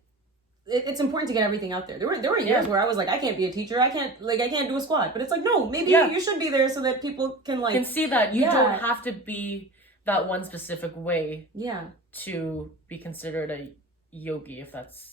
everything out there. There were years where I was like, I can't be a teacher. I can't do a squat. But it's like, no, maybe you should be there so that people can see that you don't have to be that one specific way. Yeah. To be considered a yogi, if that's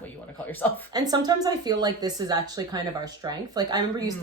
what you want to call yourself. And sometimes I feel like this is actually kind of our strength. Like I remember I used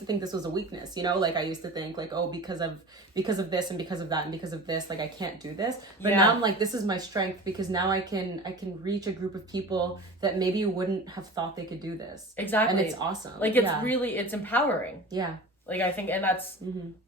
to think this was a weakness, you know, like I used to think like, oh, because of this and because of that and because of this, like I can't do this. But now I'm like, this is my strength because now I can reach a group of people that maybe wouldn't have thought they could do this. Exactly. And it's awesome. Like it's empowering. Yeah. Like I think, and that's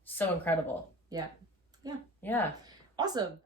so incredible. Yeah. Yeah. Yeah. Awesome.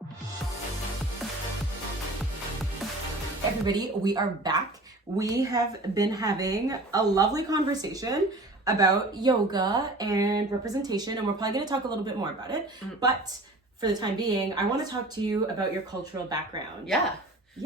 Everybody, we are back. We have been having a lovely conversation about yoga and representation, and we're probably going to talk a little bit more about it. But for the time being, I want to talk to you about your cultural background. Yeah.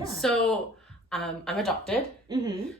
So I'm adopted.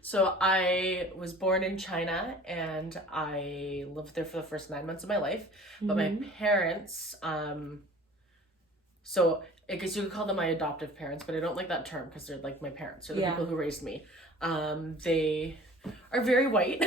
So I was born in China and I lived there for the first 9 months of my life. But my parents, so I guess you could call them my adoptive parents, but I don't like that term because they're like my parents. They're the people who raised me. They are very white.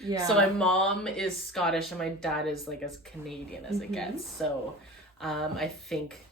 Yeah. So my mom is Scottish and my dad is like as Canadian as it gets. So I think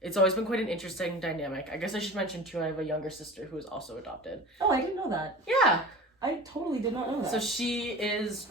it's always been quite an interesting dynamic. I guess I should mention too, I have a younger sister who is also adopted. Oh, I didn't know that. Yeah. I totally did not know that. So she is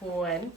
20?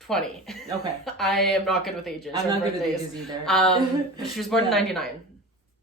20. Okay. I am not good with ages. I'm not good with ages either. She was born in 99.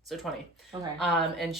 So 20. Okay. And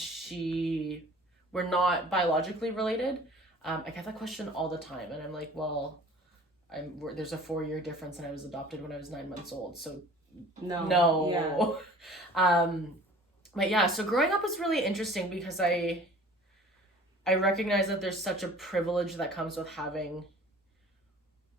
we're not biologically related. I get that question all the time. And I'm like, well, there's a 4-year difference and I was adopted when I was 9 months old. So no. Yeah. But yeah, so growing up was really interesting because I recognize that there's such a privilege that comes with having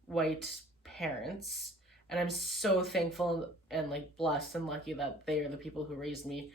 white parents, and I'm so thankful and like blessed and lucky that they are the people who raised me,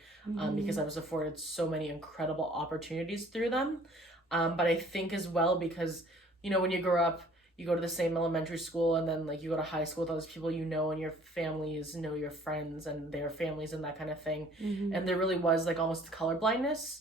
because I was afforded so many incredible opportunities through them. But I think as well because, you know, when you grow up, you go to the same elementary school and then like you go to high school with all those people you know, and your families know your friends and their families and that kind of thing. And there really was like almost colorblindness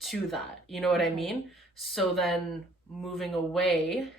to that, you know what I mean? So then moving away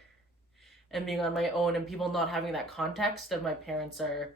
and being on my own and people not having that context of my parents are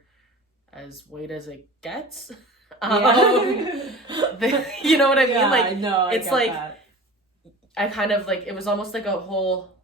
as white as it gets. You know what I mean? Yeah, like, no, it's like, that. I kind of like, it was almost like a whole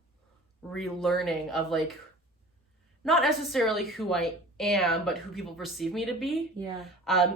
relearning of like, not necessarily who I am, but who people perceive me to be. Yeah.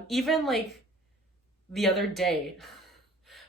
Even like the other day,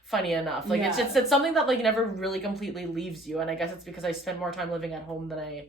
funny enough, like it's something that like never really completely leaves you. And I guess it's because I spend more time living at home than I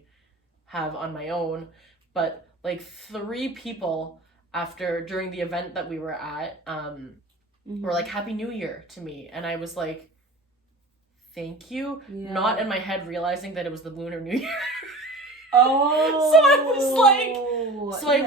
have on my own. But like 3 people during the event that we were at, were like, Happy New Year to me. And I was like, thank you. Not in my head realizing that it was the Lunar New Year. Oh. So I was like,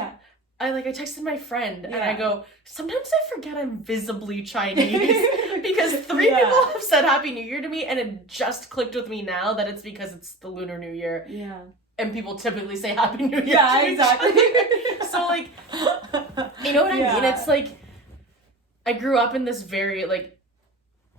I texted my friend and I go, sometimes I forget I'm visibly Chinese because 3 people have said Happy New Year to me and it just clicked with me now that it's because it's the Lunar New Year. Yeah. And people typically say Happy New Year. Yeah, exactly. So like, you know what I mean? It's like, I grew up in this very like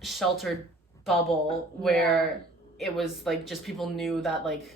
sheltered bubble where it was like just people knew that like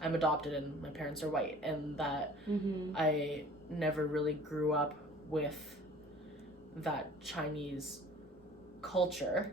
I'm adopted and my parents are white and that I never really grew up with that Chinese culture.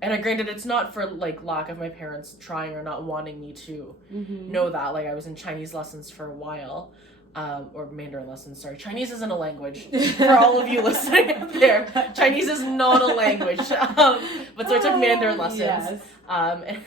And granted, it's not for like lack of my parents trying or not wanting me to know that. Like I was in Chinese lessons for a while, or Mandarin lessons. Sorry, Chinese isn't a language for all of you listening out there. Chinese is not a language. But so I took Mandarin lessons. Yes. And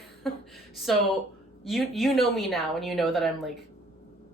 so you know me now, and you know that I'm like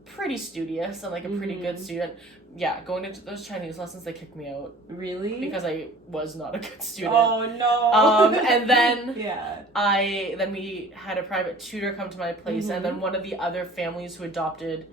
pretty studious and like a pretty good student. Yeah, going into those Chinese lessons, they kicked me out. Really? Because I was not a good student. Oh no. And then we had a private tutor come to my place, and then one of the other families who adopted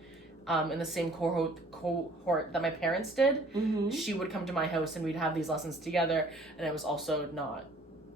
in the same cohort that my parents did, she would come to my house and we'd have these lessons together, and I was also not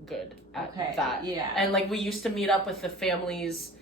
good at that. Yeah. And like we used to meet up with the families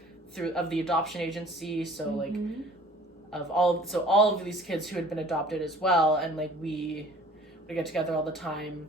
of the adoption agency, so like all of these kids who had been adopted as well, and like we We get together all the time.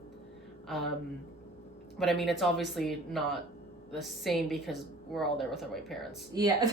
But I mean, it's obviously not the same because we're all there with our white parents. Yeah.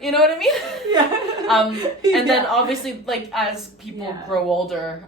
You know what I mean? Yeah. And then obviously, like, as people grow older,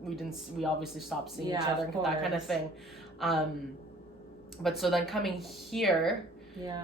we obviously stopped seeing each other and that kind of thing. But so then coming here,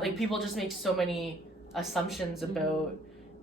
like, people just make so many assumptions about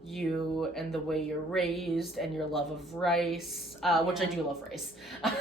you and the way you're raised and your love of rice, which I do love rice.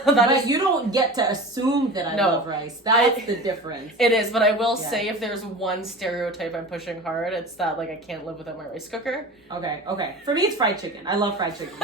But you don't get to assume that I love rice. That's the difference. It is, but I will say if there's one stereotype I'm pushing hard, it's that, like, I can't live without my rice cooker. Okay. For me, it's fried chicken. I love fried chicken.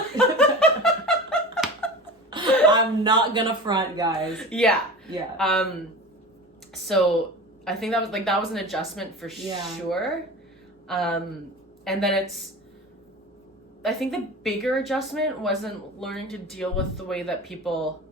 I'm not gonna front, guys. Yeah. Yeah. So I think that was an adjustment for sure. And then I think the bigger adjustment wasn't learning to deal with the way that people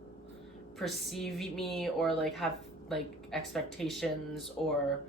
perceive me or, like, have, like, expectations or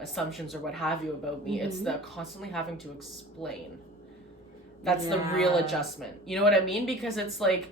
assumptions or what have you about me. It's the constantly having to explain. That's the real adjustment. You know what I mean? Because it's like,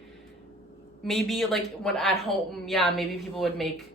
maybe, like, when at home, maybe people would make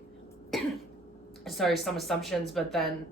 some assumptions, but then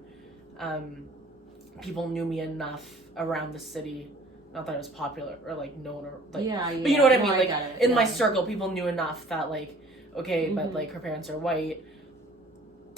people knew me enough around the city, not that I was popular or, like, known or, like, but you know what I mean, like, in my circle, people knew enough that, like, okay, but, like, her parents are white,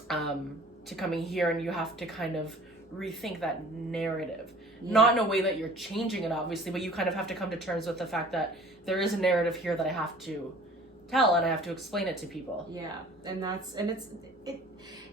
to coming here, and you have to kind of rethink that narrative, not in a way that you're changing it, obviously, but you kind of have to come to terms with the fact that there is a narrative here that I have to tell, and I have to explain it to people. Yeah, and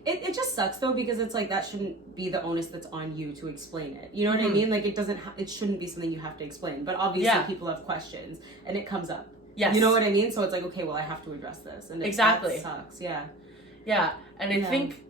it just sucks though, because it's like, that shouldn't be the onus that's on you to explain it. You know what I mean? Like, it shouldn't be something you have to explain. But obviously people have questions and it comes up. Yes. You know what I mean? So it's like, okay, well, I have to address this. And that sucks. Yeah. Yeah. And I think,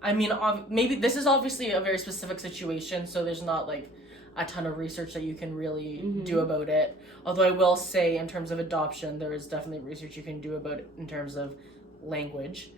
I mean, maybe this is obviously a very specific situation, so there's not, like, a ton of research that you can really do about it. Although I will say, in terms of adoption, there is definitely research you can do about it in terms of language.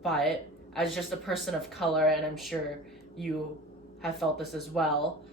But as just a person of color, and I'm sure you have felt this as well,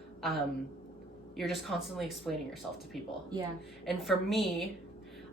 you're just constantly explaining yourself to people. Yeah. And for me,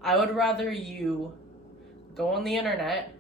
I would rather you go on the internet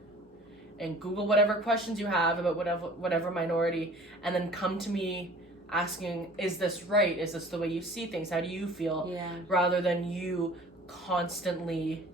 and Google whatever questions you have about whatever minority, and then come to me asking, is this right? Is this the way you see things? How do you feel? Yeah. Rather than you constantly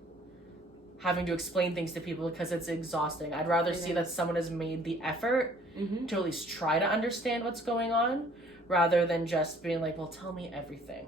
having to explain things to people, because it's exhausting. I'd rather see that someone has made the effort to at least try to understand what's going on, rather than just being like, well, tell me everything.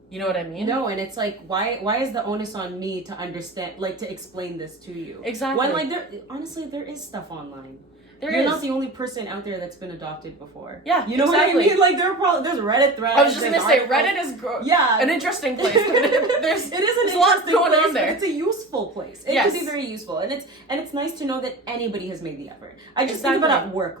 You know what I mean? No, and it's like, why is the onus on me to understand, like, to explain this to you? Exactly. When, like, honestly, there is stuff online. You're not the only person out there that's been adopted before. Yeah, you know what I mean? Like, there's Reddit threads. I was just gonna say, Reddit is an interesting place. There's a lot going on there. But it's a useful place. It can be very useful, and it's nice to know that anybody has made the effort. I just think about at work,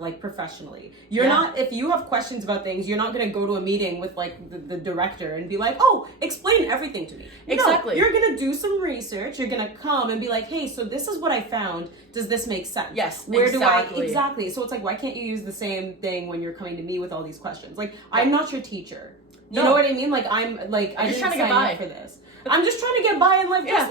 like, professionally. You're not, if you have questions about things, you're not gonna go to a meeting with, like, the director and be like, oh, explain everything to me. Exactly. No, you're gonna do some research. You're gonna come and be like, hey, so this is what I found. Does this make sense? Yes. Where do I exactly? So it's like, why can't you use the same thing when you're coming to me with all these questions? Like, I'm not your teacher. You know what I mean? Like, I'm just trying to get by for this. I'm just trying to get by in life, just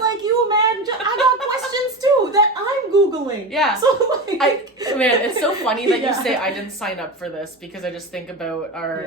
like you, man. I got questions too that I'm Googling. Yeah. So, like, man, it's so funny that you say I didn't sign up for this, because I just think about our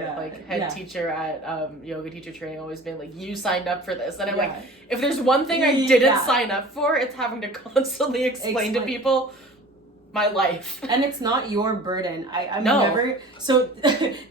head teacher at yoga teacher training always being like, you signed up for this, and I'm like, if there's one thing I didn't sign up for, it's having to constantly explain to people my life. And it's not your burden. I'm never. So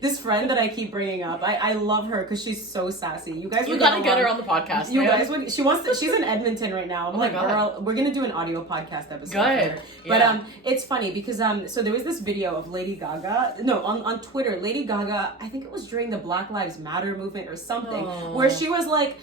this friend that I keep bringing up, I love her because she's so sassy. You guys, gotta get her on the podcast. You guys would. She's in Edmonton right now. I'm like, girl, we're gonna do an audio podcast episode. Good. But it's funny because so there was this video of Lady Gaga. No, on Twitter, Lady Gaga. I think it was during the Black Lives Matter movement or something, where she was like,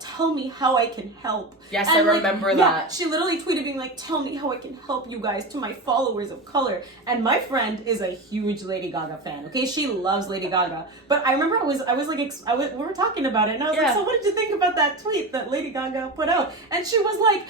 tell me how I can help. Yes, and I remember that. She literally tweeted being like, tell me how I can help you guys, to my followers of color. And my friend is a huge Lady Gaga fan. Okay, she loves Lady Gaga. But I remember we were talking about it, and I was like, so what did you think about that tweet that Lady Gaga put out? And she was like,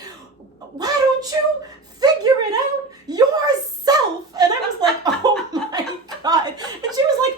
why don't you figure it out yourself? And I was like, oh my God. And she was like,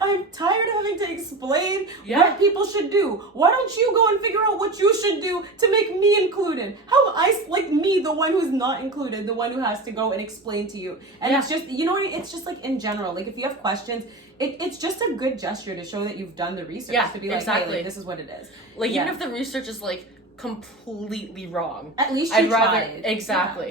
I'm tired of having to explain explain what people should do. Why don't you go and figure out what you should do to make me included? How am I, like me, the one who's not included, the one who has to go and explain to you? And it's just, you know what, it's just like in general, like if you have questions, it's just a good gesture to show that you've done the research. To be like, hey, like, this is what it is. Like, even if the research is, like, completely wrong. At least you tried. Exactly.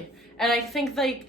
Yeah. And I think, like,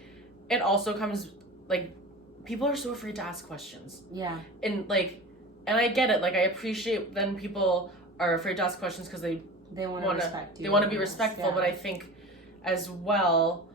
it also comes, like, people are so afraid to ask questions. Yeah. And, like, and I get it. Like, I appreciate then people are afraid to ask questions because they want to respect you. They want to be respectful. Yeah. But I think as well,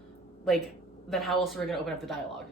like, then how else are we going to open up the dialogue?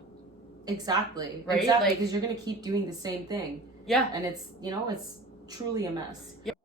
Exactly. Right? Exactly. Like, because you're going to keep doing the same thing. Yeah. And it's, you know, it's truly a mess. Yep.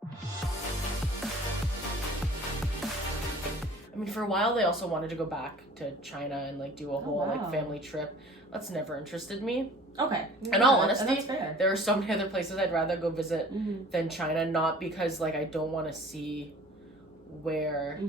I mean, for a while, they also wanted to go back to China and, like, do a whole, like, family trip. That's never interested me. Okay. In all honesty, there are so many other places I'd rather go visit than China. Not because, like, I don't want to see where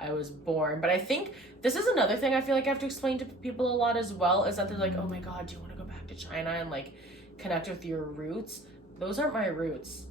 I was born. But I think this is another thing I feel like I have to explain to people a lot as well, is that they're like, oh my God, do you want to go back to China and, like, connect with your roots? Those aren't my roots.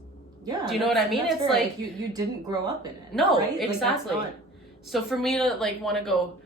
Yeah. Do you know what I mean? It's fair. like you didn't grow up in it. No, right? exactly. Like, so for me to, like, want to go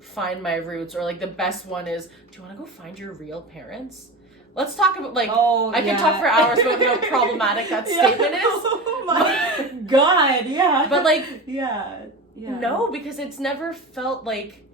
find my roots, or, like, the best one is, do you want to go find your real parents? Let's talk about, like, I can talk for hours about how problematic that statement is. Oh my God, yeah. But, like, yeah. No, because it's never felt like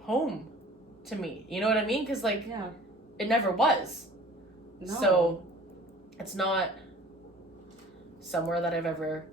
home to me. You know what I mean? Because, like, it never was. No. So it's not somewhere that I've ever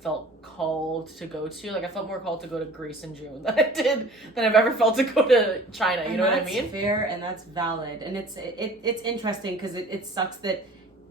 felt called to go to. Like, I felt more called to go to Greece in June than I've ever felt to go to China. You know what I mean? That's fair and that's valid. And it's interesting because it sucks that,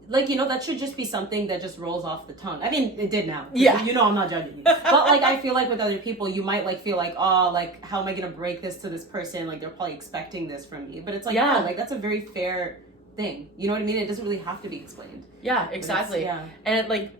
like, you know, that should just be something that just rolls off the tongue. I mean, it did now. Yeah. You know, I'm not judging you. But, like, I feel like with other people, you might, like, feel like, oh, like, how am I going to break this to this person? Like, they're probably expecting this from me. But it's like, no, like, that's a very fair thing. You know what I mean? It doesn't really have to be explained. Yeah, exactly. And it, like,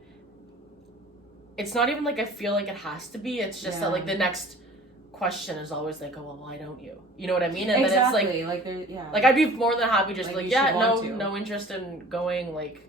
it's not even like I feel like it has to be. It's just that, like, the next question is always like, oh, well, why don't you? You know what I mean? And then it's like I'd be more than happy just like no interest in going, like,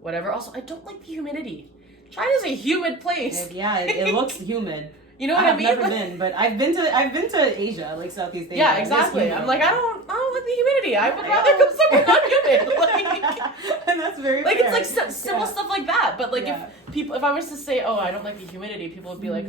whatever. Also, I don't like the humidity. China's a humid place. It looks humid. You know what I mean? I've never been, but I've been to Asia, like Southeast Asia. Yeah, exactly. I'm like, I don't like the humidity. I would rather go somewhere not humid. Like, and that's very like fair. It's like simple stuff like that. But like if I was to say, oh, I don't like the humidity, people would be like,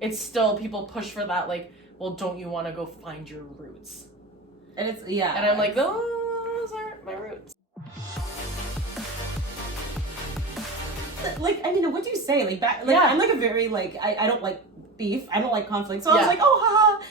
it's still, people push for that. Like, well, don't you want to go find your roots? And it's and I'm like, those aren't my roots. Like, I mean, what do you say? Like, I'm like a very, like, I don't like beef. I don't like conflict. So I was like, oh, haha.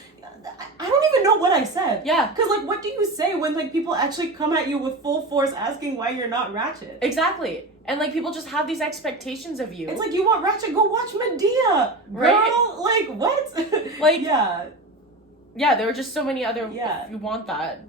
I don't even know what I said. Yeah. Because, like, what do you say when, like, people actually come at you with full force asking why you're not Ratchet? Exactly. And, like, people just have these expectations of you. It's like, you want Ratchet? Go watch Medea. Right? Girl, like, what? Like, yeah, there were just so many other, if you want that,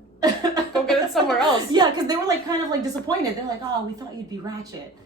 go get it somewhere else. Yeah, because they were, like, kind of, like, disappointed. They're like, oh, we thought you'd be Ratchet.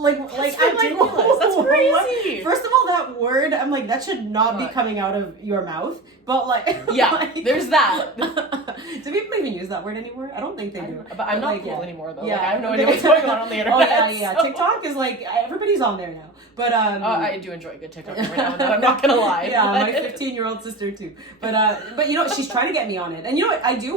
That's ridiculous. Like, that's crazy. First of all, that word, I'm like, that should not be coming out of your mouth. But, like, like, there's that. Do people even use that word anymore? I don't think they do. But I'm not cool anymore, though. Yeah. Like, I have no idea what's going on the internet. Oh, yeah. So. TikTok is, like, everybody's on there now. But, I do enjoy a good TikTok every now and then. I'm not gonna lie. Yeah, my 15-year-old sister, too. But, you know, she's trying to get me on it. And, you know what? I do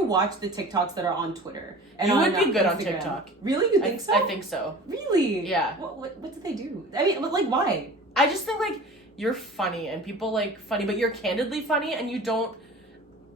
watch the TikToks that are on Twitter. And you would be good Instagram. on TikTok. Really? You think so? I think so. Really? Yeah. What do they do? I mean, like, why? I just think, like, you're funny and people like funny, but you're candidly funny and you don't,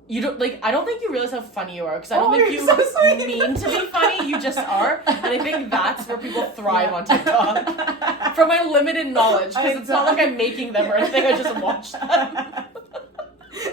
like, I don't think you realize how funny you are, because I don't think you mean to be funny, you just are. And I think that's where people thrive on TikTok. From my limited knowledge, because it's not like I'm making them or anything, I just watch them.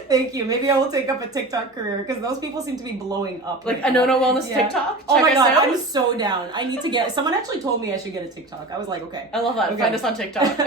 Thank you. Maybe I will take up a TikTok career, because those people seem to be blowing up. Like, a No Wellness TikTok? Oh my God, I'm so down. I need to get, someone actually told me I should get a TikTok. I was like, okay. I love that. Okay. Find us on TikTok.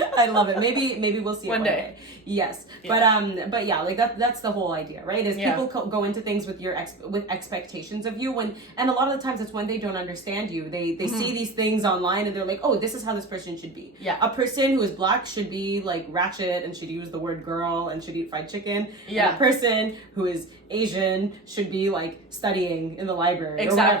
I love it. Maybe we'll see it One day. Yes. Yeah. But yeah, like that's the whole idea, right? Is people go into things with with expectations of you, and a lot of the times it's when they don't understand you. They see these things online and they're like, oh, this is how this person should be. Yeah. A person who is black should be like ratchet and should use the word girl and should eat fried chicken. Yeah. And a person who is Asian should be like studying in the library exactly. or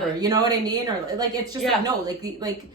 whatever. You know what I mean? Or like it's just like no, like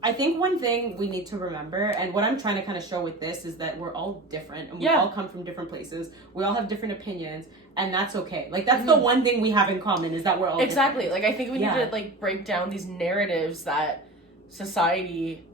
I think one thing we need to remember, and what I'm trying to kind of show with this, is that we're all different and we all come from different places. We all have different opinions, and that's okay. Like that's the one thing we have in common, is that we're all different. Like I think we need to like break down these narratives that society,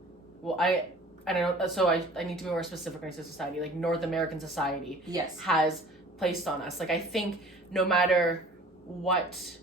well, I don't know, so I need to be more specific when I say society, like North American society has placed on us. Like I think no matter what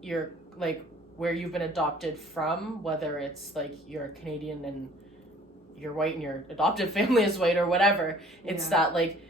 you're like, where you've been adopted from, whether it's like you're Canadian and you're white and your adoptive family is white or whatever, it's that like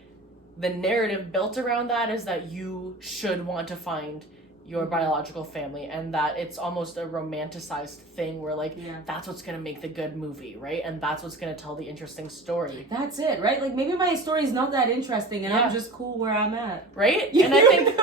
the narrative built around that is that you should want to find your biological family, and that it's almost a romanticized thing where like that's what's gonna make the good movie, right? And that's what's gonna tell the interesting story. That's it, right? Like maybe my story is not that interesting and I'm just cool where I'm at, right? And I think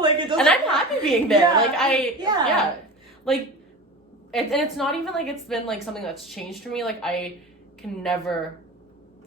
like it doesn't, and I'm happy being there. Like like and it's not even like it's been like something that's changed for me. Like I can never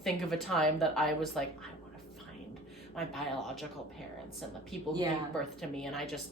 think of a time that I was like, I want to find my biological parents and the people who gave birth to me, and I just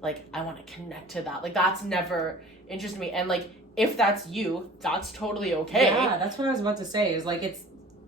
like I want to connect to that. Like that's never interested me. And like if that's you, that's totally okay. Yeah, that's what I was about to say, is like it's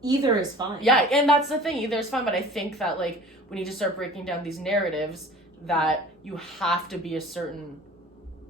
either is fine. Yeah, and that's the thing, either is fine. But I think that like we need to start breaking down these narratives that you have to be a certain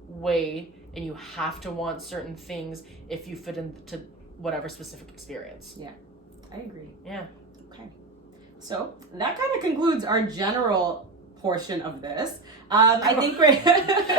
way and you have to want certain things if you fit into whatever specific experience. Yeah, I agree. Yeah. Okay. So that kind of concludes our general portion of this. I think we're...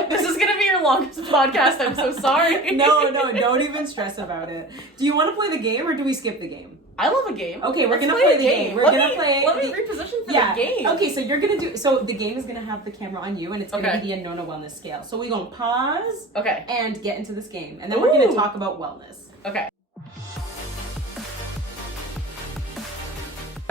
This is going to be your longest podcast. I'm so sorry. No, don't even stress about it. Do you want to play the game or do we skip the game? I love a game. Okay, we're going to play the game. Let me reposition for the game. Okay, so you're going to do... So the game is going to have the camera on you, and it's going to be the Anona Wellness Scale. So we're going to pause and get into this game. And then we're going to talk about wellness. Okay.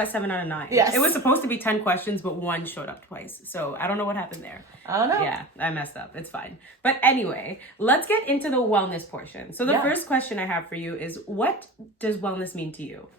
7 out of 9. Yes. It was supposed to be 10 questions, but one showed up twice. So I don't know what happened there. I don't know. Yeah, I messed up. It's fine. But anyway, let's get into the wellness portion. So the first question I have for you is, what does wellness mean to you?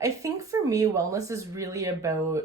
I think for me, wellness is really about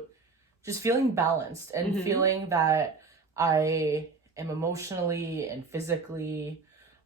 just feeling balanced and feeling that I am emotionally and physically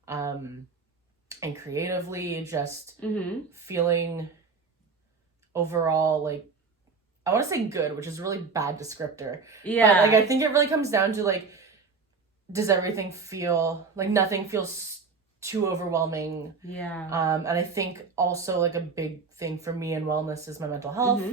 and creatively just feeling overall like, I want to say good, which is a really bad descriptor. Yeah. But like I think it really comes down to like, does everything feel like nothing feels too overwhelming? Yeah. And I think also like a big thing for me in wellness is my mental health.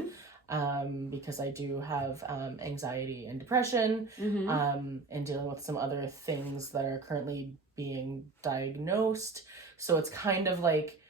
Because I do have anxiety and depression, and dealing with some other things that are currently being diagnosed. So it's kind of like,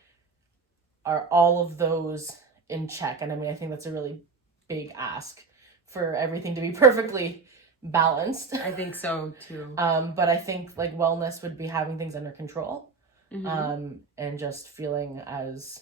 are all of those in check? And I mean, I think that's a really big ask for everything to be perfectly balanced. I think so too. But I think like wellness would be having things under control, and just feeling as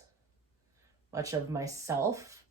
much of myself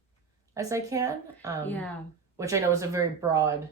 as I can. Which I know is a very broad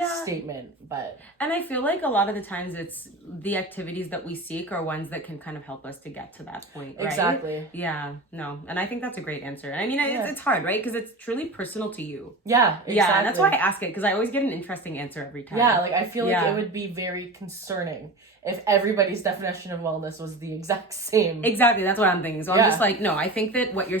statement, but and I feel like a lot of the times it's the activities that we seek are ones that can kind of help us to get to that point, right? Exactly. Yeah, no, and I think that's a great answer. I mean, it's hard, right? Because it's truly personal to you. Yeah, exactly. Yeah, and that's why I ask it, because I always get an interesting answer every time. Yeah, like I feel like it would be very concerning if everybody's definition of wellness was the exact same. Exactly, that's what I'm thinking. So I'm just like, no, I think that what you're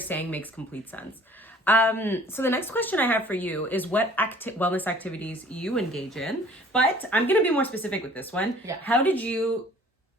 saying makes complete sense. So the next question I have for you is what wellness activities you engage in, but I'm going to be more specific with this one. Yeah. How did you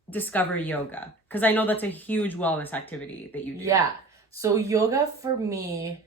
discover yoga? Because I know that's a huge wellness activity that you do. Yeah. So yoga for me,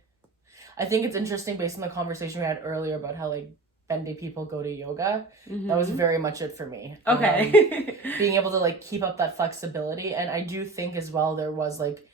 I think it's interesting based on the conversation we had earlier about how like bendy people go to yoga. That was very much it for me. Okay. Being able to like keep up that flexibility. And I do think as well there was like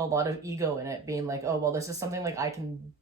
a lot of ego in it, being like, oh, well, this is something like I can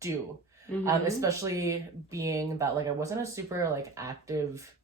do. Especially being that like I wasn't a super like active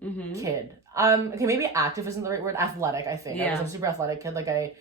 kid. Okay, maybe active isn't the right word. Athletic, I think. I was a super athletic kid. Like I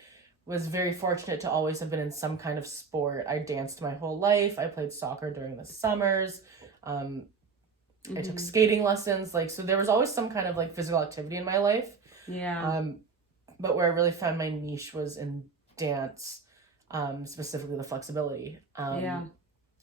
was very fortunate to always have been in some kind of sport. I danced my whole life. I played soccer during the summers. I took skating lessons. Like, so there was always some kind of like physical activity in my life. Yeah. But where I really found my niche was in dance, specifically the flexibility.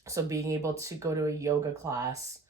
So being able to go to a yoga class,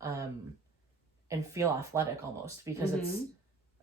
and feel athletic almost, because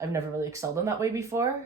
I've never really excelled in that way before,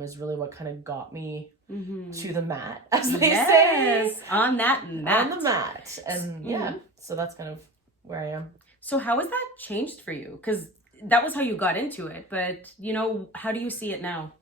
is really what kind of got me to the mat, as they say. On that mat. On the mat. And so that's kind of where I am. So how has that changed for you? Because that was how you got into it, but you know, how do you see it now?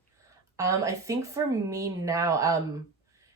I think for me now,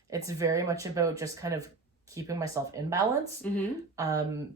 it's very much about just kind of keeping myself in balance. And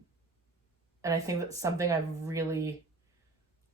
I think that's something I've really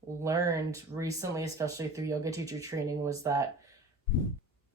learned recently, especially through yoga teacher training, was that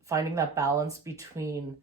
finding that balance between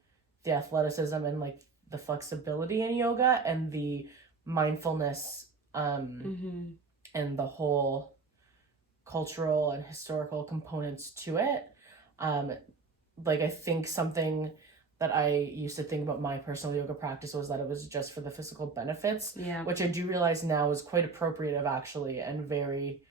the athleticism and like the flexibility in yoga and the mindfulness, and the whole cultural and historical components to it. Like, I think something that I used to think about my personal yoga practice was that it was just for the physical benefits, which I do realize now is quite appropriative actually, and very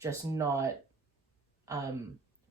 just not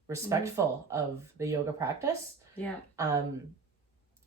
respectful of the yoga practice.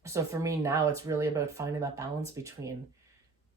So for me now, it's really about finding that balance between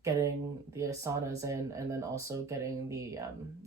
getting the asanas in and then also getting the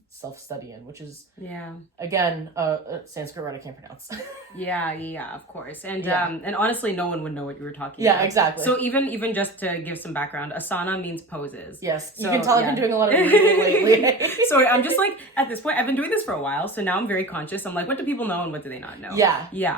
self-study in, which is again a Sanskrit word I can't pronounce. Of course. And and honestly, no one would know what you were talking about. Exactly. So even just to give some background, asana means poses. Yes, so, you can tell I've been doing a lot of reading lately. So I'm just like, at this point, I've been doing this for a while, so now I'm very conscious. I'm like, what do people know and what do they not know?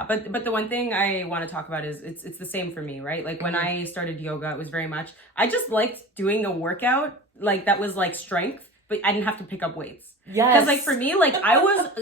But the one thing I want to talk about is it's the same for me, right? Like when I started yoga, it was very much, I just liked doing a workout like that was like strength, but I didn't have to pick up weights. Because like for me, like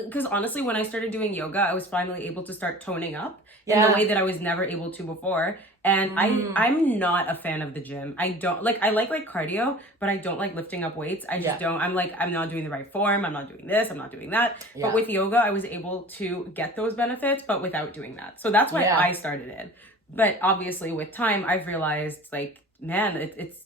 because honestly, when I started doing yoga, I was finally able to start toning up in the way that I was never able to before. And I'm not a fan of the gym. I don't like cardio, but I don't like lifting up weights. I just don't. I'm like, I'm not doing the right form. I'm not doing this. I'm not doing that. But with yoga, I was able to get those benefits, but without doing that. So that's why I started it. But obviously with time, I've realized like, man, it's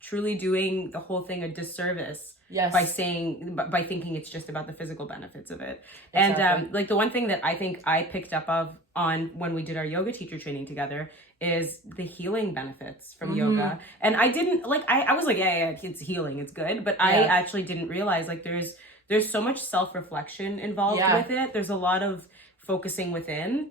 truly doing the whole thing a disservice by thinking it's just about the physical benefits of it. Exactly. And like the one thing that I think I picked up on when we did our yoga teacher training together is the healing benefits from yoga. And I didn't like, I was like, it's healing, it's good. But I actually didn't realize like there's so much self-reflection involved with it. There's a lot of focusing within.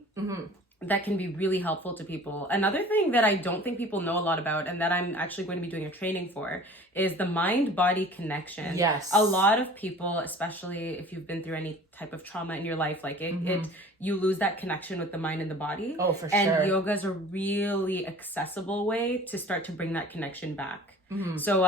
That can be really helpful to people. Another thing that I don't think people know a lot about, and that I'm actually going to be doing a training for, is the mind-body connection. A lot of people, especially if you've been through any type of trauma in your life, like you lose that connection with the mind and the body. Oh, for sure. And yoga is a really accessible way to start to bring that connection back. So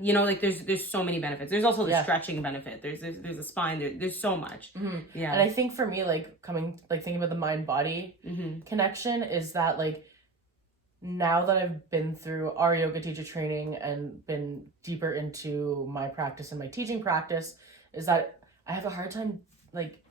you know, like there's so many benefits. There's also the stretching benefit. There's a spine. There's so much. And I think for me, like thinking about the mind body connection is that like now that I've been through our yoga teacher training and been deeper into my practice and my teaching practice, is that I have a hard time like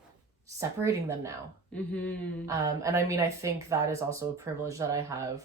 separating them now. And I mean, I think that is also a privilege that I have.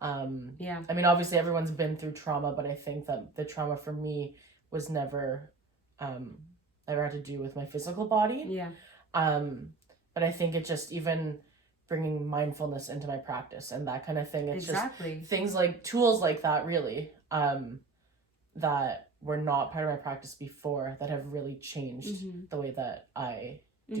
I mean, obviously everyone's been through trauma, but I think that the trauma for me was never had to do with my physical body. But I think it just even bringing mindfulness into my practice and that kind of thing. It's just things like tools like that really, that were not part of my practice before that have really changed the way that I do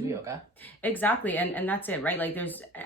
yoga. Exactly. And that's it, right? Like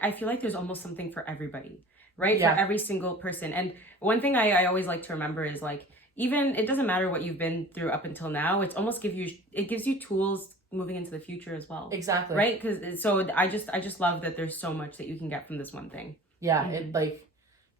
I feel like there's almost something for everybody. Right? For every single person. And one thing I always like to remember is like, even it doesn't matter what you've been through up until now, it gives you tools moving into the future as well. Exactly. Right? Because so I just love that there's so much that you can get from this one thing. It like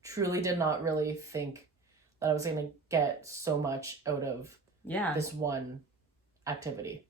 truly did not really think that I was going to get so much out of this one activity.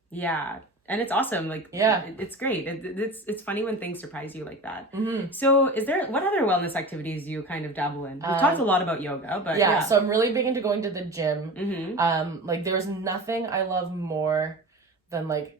And it's awesome. Like, it's great. It's funny when things surprise you like that. So what other wellness activities do you kind of dabble in? We've talked a lot about yoga, but so I'm really big into going to the gym. Like there's nothing I love more than like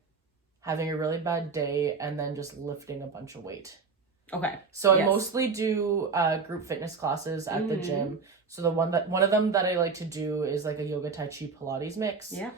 having a really bad day and then just lifting a bunch of weight. Okay. So I Yes. mostly do group fitness classes at the gym. So one of them that I like to do is like a yoga, tai chi, Pilates mix. Yeah.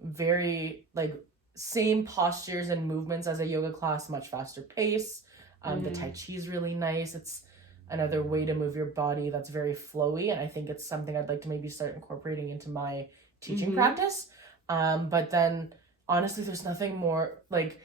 Very like same postures and movements as a yoga class, much faster pace. The tai chi is really nice. It's another way to move your body that's very flowy, and I think it's something I'd like to maybe start incorporating into my teaching practice. But then honestly, there's nothing more like,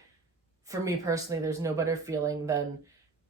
for me personally, there's no better feeling than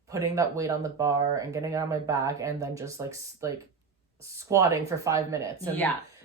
putting that weight on the bar and getting it on my back and then just like squatting for 5 minutes. And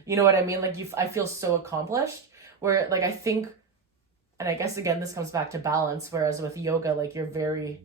you know what I mean? Like I feel so accomplished, where like I think, and I guess again, this comes back to balance. Whereas with yoga, like you're very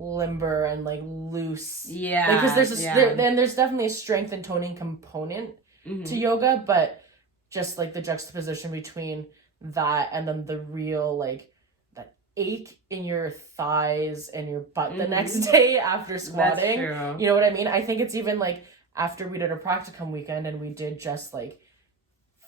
limber and like loose. Yeah. Because there's definitely a strength and toning component to yoga, but just like the juxtaposition between that and then the real like that ache in your thighs and your butt the next day after squatting. That's true. You know what I mean? I think it's even like after we did a practicum weekend and we did just like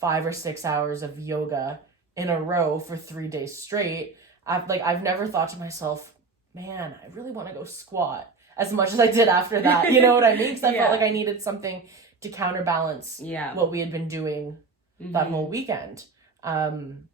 5 or 6 hours of yoga in a row for 3 days straight. I've never thought to myself, man, I really want to go squat as much as I did after that. You know what I mean? Because I felt like I needed something to counterbalance what we had been doing that whole weekend. And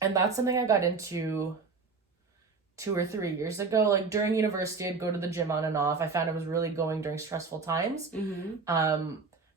that's something I got into 2 or 3 years ago. Like during university, I'd go to the gym on and off. I found I was really going during stressful times.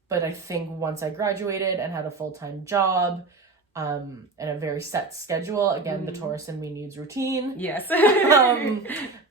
But I think once I graduated and had a full-time job, and a very set schedule, again, the Taurus in me needs routine. Yes.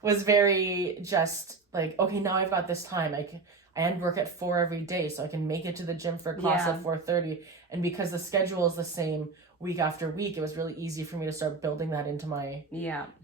Was very just like, okay, now I've got this time. I end work at 4 every day, so I can make it to the gym for a class at 4:30. And because the schedule is the same week after week, it was really easy for me to start building that into my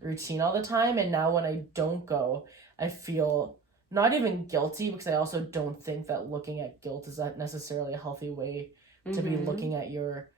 routine all the time. And now when I don't go, I feel not even guilty, because I also don't think that looking at guilt is necessarily a healthy way to be looking at your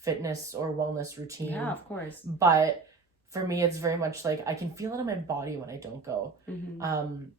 fitness or wellness routine. Yeah, of course. But for me, it's very much like I can feel it in my body when I don't go. And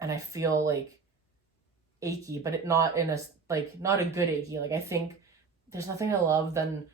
I feel like achy, but not a good achy. Like I think there's nothing I love than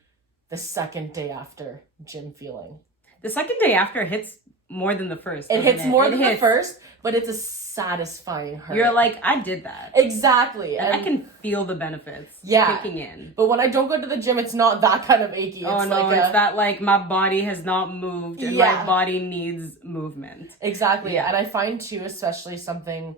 the second day after gym feeling. The second day after hits more than the first. It hits more than the first, but it's a satisfying hurt. You're like, I did that. Exactly. And I can feel the benefits kicking in. But when I don't go to the gym, it's not that kind of achy. It's that like my body has not moved and my body needs movement. Exactly. Yeah. And I find too, especially something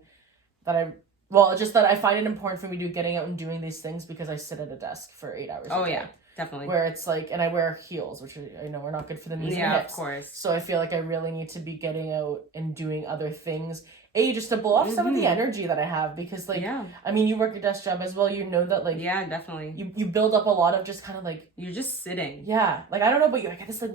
that I find it important for me to getting out and doing these things, because I sit at a desk for 8 hours a day. Yeah. Definitely. Where it's like, and I wear heels, which I know are not good for the knees and hips. Yeah, of course. So I feel like I really need to be getting out and doing other things. Just to blow off some of the energy that I have, because like, I mean, you work a desk job as well. You know that like, definitely. You build up a lot of just kind of like, you're just sitting. Yeah. Like, I don't know about you. I get this like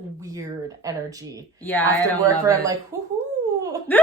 weird energy. Yeah. After work where I'm like, whoo-hoo. No,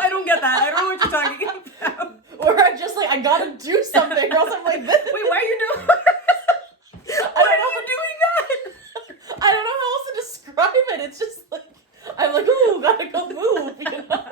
I don't get that. I don't know what you're talking about. Or I'm just like, I gotta do something, or else I'm like this. Wait, why are you doing Why are you doing that? I don't know how else to describe it. It's just like, I'm like, ooh, gotta go move, you know?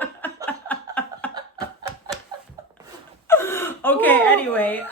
Okay, anyway,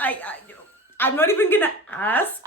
I'm not even gonna ask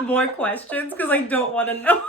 more questions because I don't want to know.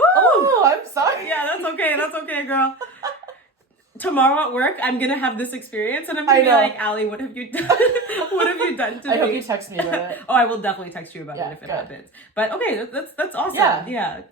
Oh, I'm sorry. Yeah, that's okay, girl. Tomorrow at work, I'm gonna have this experience, and I'm gonna be like, Ali, what have you done? What have you done to me? I hope you text me about it. Oh, I will definitely text you about it if it happens. But okay, that's awesome. Yeah.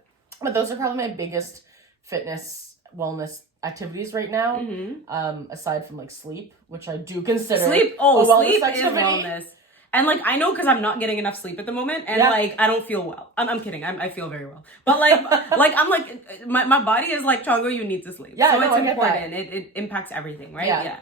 But those are probably my biggest fitness wellness activities right now. Aside from like sleep, which I do consider sleep. Oh, sleep is wellness. And like, I know because I'm not getting enough sleep at the moment, and like, I don't feel well. I'm kidding. I feel very well. But like, I'm like, my body is like, Chongo, you need to sleep. Yeah, so it's important. It impacts everything, right?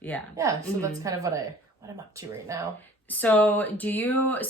Yeah. So that's kind of what I'm up to right now. So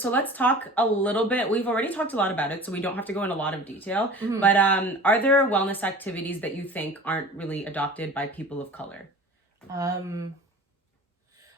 let's talk a little bit. We've already talked a lot about it, so we don't have to go in a lot of detail. But are there wellness activities that you think aren't really adopted by people of color?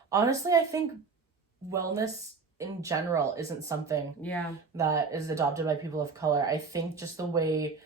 Honestly, I think wellness in general isn't something that is adopted by people of color. I think just the way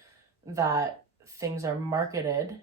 that things are marketed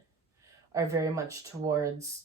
are very much towards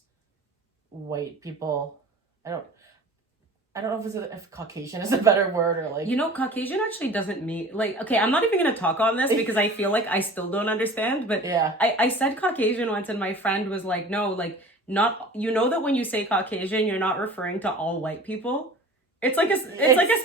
white people. I I don't know if Caucasian is a better word or like... You know, Caucasian actually doesn't mean, like, okay, I'm not even going to talk on this because I feel like I still don't understand, but yeah. I said Caucasian once and my friend was like, no, like, not, you know that when you say Caucasian, you're not referring to all white people? It's like a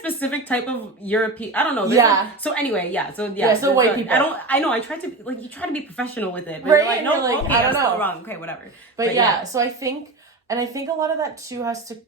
specific type of European, I don't know. Yeah. Like, so anyway, so white people. I try to, like, you try to be professional with it. But right, you're like, no, like, okay, I don't I'm know. still wrong. Okay, whatever. But yeah, so I think a lot of that too has to,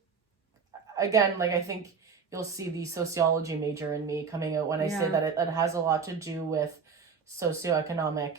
again, like, I think you'll see the sociology major in me coming out when I say that it has a lot to do with socioeconomic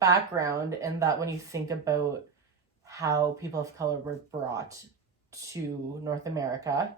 background, and that when you think about how people of color were brought to North America,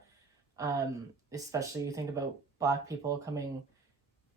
especially you think about Black people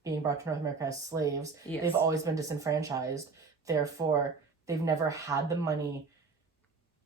being brought to North America as slaves, they've always been disenfranchised. Therefore, they've never had the money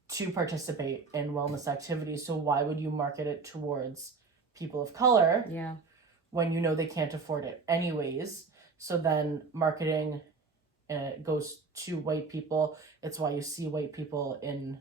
to participate in wellness activities. So why would you market it towards people of color when you know they can't afford it anyways? So then marketing goes to white people. It's why you see white people in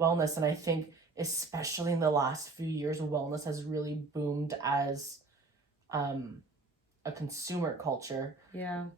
wellness. And I think especially in the last few years, wellness has really boomed as a consumer culture. That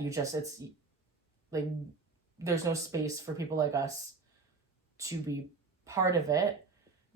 it's like there's no space for people like us to be part of it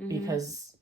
because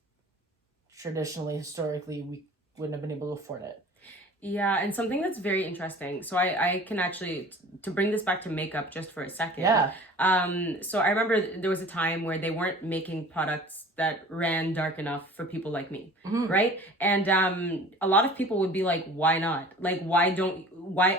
traditionally, historically, we wouldn't have been able to afford it. Yeah, and something that's very interesting. So I can actually, to bring this back to makeup just for a second. So I remember there was a time where they weren't making products that ran dark enough for people like me, right? And a lot of people would be like, why not? Like,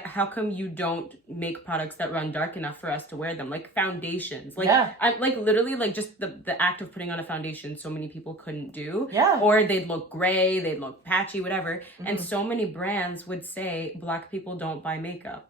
how come you don't make products that run dark enough for us to wear them? Like foundations. Like, I'm like literally like just the act of putting on a foundation so many people couldn't do. Or they'd look gray, they'd look patchy, whatever. And so many brands would say Black people don't buy makeup.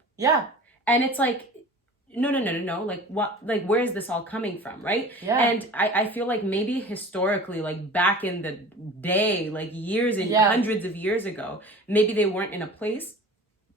And it's like, no. Like, what? Like, where is this all coming from, right? And I feel like maybe historically, like back in the day, like years and hundreds of years ago, maybe they weren't in a place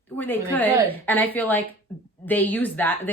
where they could. And I feel like they used that.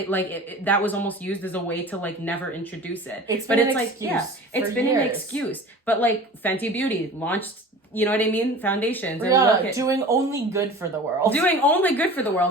That was almost used as a way to like never introduce it. It's been an excuse. But like Fenty Beauty launched, you know what I mean? Foundations. And doing only good for the world.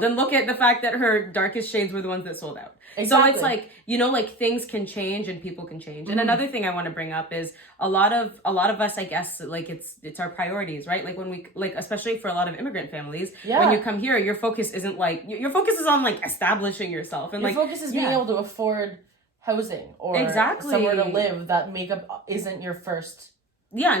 And look at the fact that her darkest shades were the ones that sold out. Exactly. So it's like, you know, like things can change and people can change. And another thing I want to bring up is a lot of us, I guess, like it's our priorities, right? Like when we, like, especially for a lot of immigrant families, when you come here, your focus isn't like, your focus is on like establishing yourself. And your like, focus is being able to afford housing or somewhere to live, that makeup isn't your first. And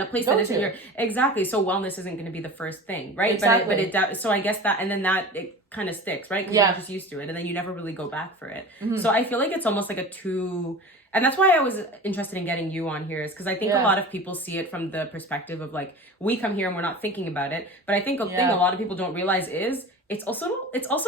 a place that isn't your... Exactly. So wellness isn't going to be the first thing, right? Exactly. So I guess that, and then that, it kind of sticks, right? Because you're just used to it, and then you never really go back for it. So I feel like it's almost like and that's why I was interested in getting you on here, is because I think a lot of people see it from the perspective of like, we come here and we're not thinking about it. But I think a thing a lot of people don't realize is it's also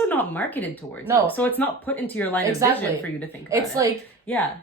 not marketed towards you. So it's not put into your line of vision for you to think about it.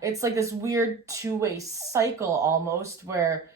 It's like this weird two-way cycle almost, where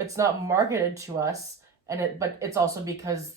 it's not marketed to us, but it's also because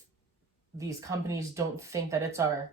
these companies don't think that it's our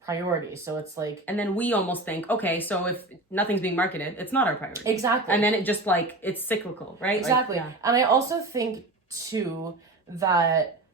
priority. So it's like, and then we almost think, okay, so if nothing's being marketed, it's not our priority. Exactly. And then it just like, it's cyclical, right? Exactly. Like, And I also think too that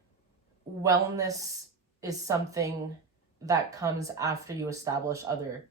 wellness is something that comes after you establish other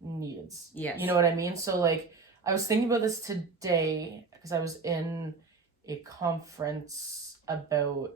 needs. You know what I mean? So like, I was thinking about this today because I was in a conference about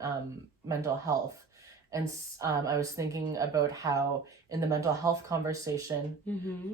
mental health, and I was thinking about how in the mental health conversation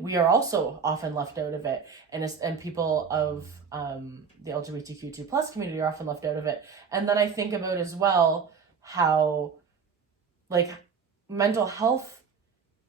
we are also often left out of it, and people of the LGBTQ2 plus community are often left out of it. And then I think about as well how like mental health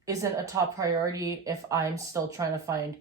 isn't a top priority if I'm still trying to find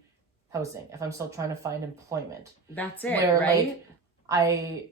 housing, if I'm still trying to find employment. That's it, right? Like,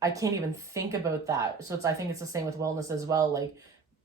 I can't even think about that. So I think it's the same with wellness as well. Like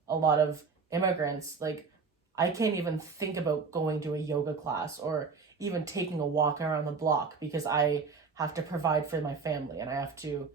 a lot of immigrants, like I can't even think about going to a yoga class or even taking a walk around the block because I have to provide for my family and I have to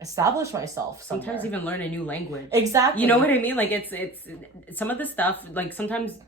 establish myself somewhere. Sometimes even learn a new language. Exactly. You know what I mean? Like it's some of the stuff, like sometimes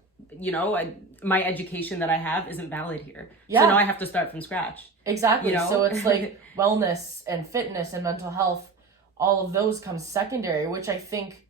my education that I have isn't valid here. Yeah. So now I have to start from scratch. Exactly. So it's like wellness and fitness and mental health, all of those come secondary, which I think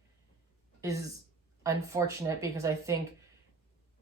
is unfortunate because I think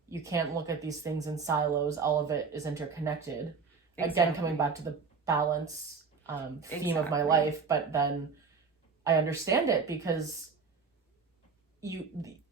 you can't look at these things in silos. All of it is interconnected. Exactly. Again, coming back to the balance theme of my life, but then I understand it because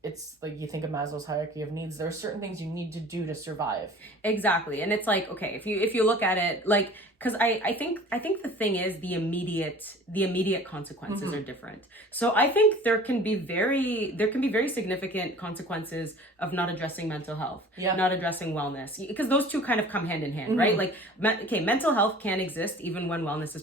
it's like you think of Maslow's hierarchy of needs. There are certain things you need to do to survive. Exactly. And it's like, okay, if you look at it like, because I think the thing is the immediate consequences are different. So I think there can be very significant consequences of not addressing mental health, not addressing wellness, because those two kind of come hand in hand, right? Like, mental health can exist even when wellness is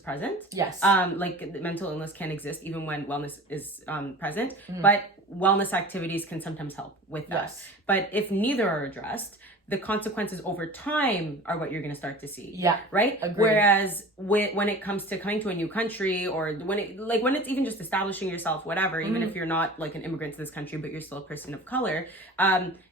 present. Yes. Like mental illness can exist even when wellness is present, but wellness activities can sometimes help with that. Yes. But if neither are addressed, the consequences over time are what you're going to start to see. Yeah. Right? Agreed. Whereas when it comes to coming to a new country, or when it's even just establishing yourself, whatever, even if you're not like an immigrant to this country, but you're still a person of color,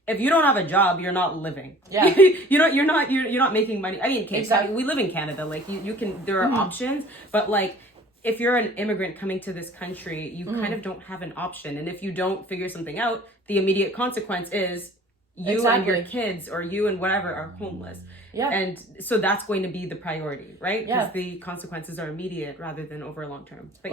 if you don't have a job, you're not living. Yeah. you're not making money. I mean, exactly. We live in Canada. Like you can, there are options, but like, if you're an immigrant coming to this country, you kind of don't have an option. And if you don't figure something out, the immediate consequence is you and your kids, or you and whatever, are homeless. Yeah. And so that's going to be the priority, right? Because the consequences are immediate rather than over a long term. But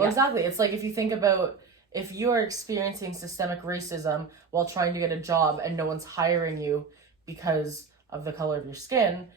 exactly. It's like if you think about, if you are experiencing systemic racism while trying to get a job and no one's hiring you because of the color of your skin,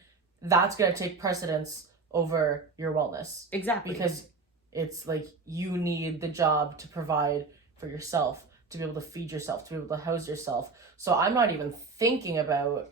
that's going to take precedence over your wellness. Exactly. Because it's like you need the job to provide for yourself, to be able to feed yourself, to be able to house yourself. So I'm not even thinking about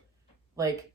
like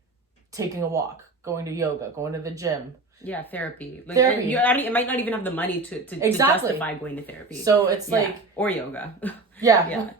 taking a walk, going to yoga, going to the gym. Yeah, therapy. Like, therapy. It might not even have the money to justify going to therapy. So it's like... Or yoga. Yeah.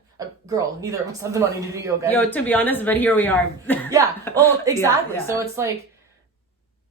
Girl, neither of us have the money to do yoga. Yo, to be honest, but here we are. Yeah, well, exactly. So it's like,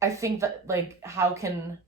I think that, like, how can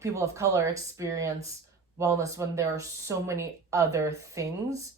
people of color experience wellness when there are so many other things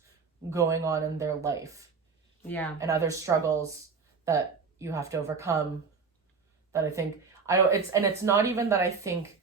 going on in their life? Yeah. And other struggles that you have to overcome, that I think it's not even that I think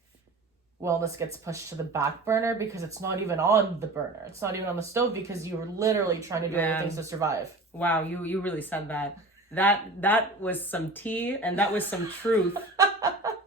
wellness gets pushed to the back burner, because it's not even on the burner. It's not even on the stove, because you're literally trying to do other things to survive. Wow, you really said that. That was some tea, and that was some truth.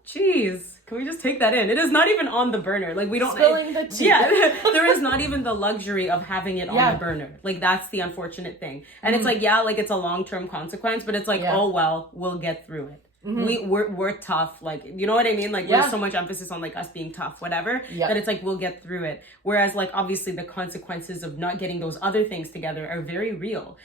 Jeez, can we just take that in? It is not even on the burner. Like, we don't... Spilling the tea. Yeah, there is not even the luxury of having it on the burner. Like, that's the unfortunate thing. And it's like, like, it's a long-term consequence, but it's like, oh, well, we'll get through it. We're tough. Like, you know what I mean? Like, there's so much emphasis on, like, us being tough, whatever, that it's like, we'll get through it. Whereas, like, obviously the consequences of not getting those other things together are very real.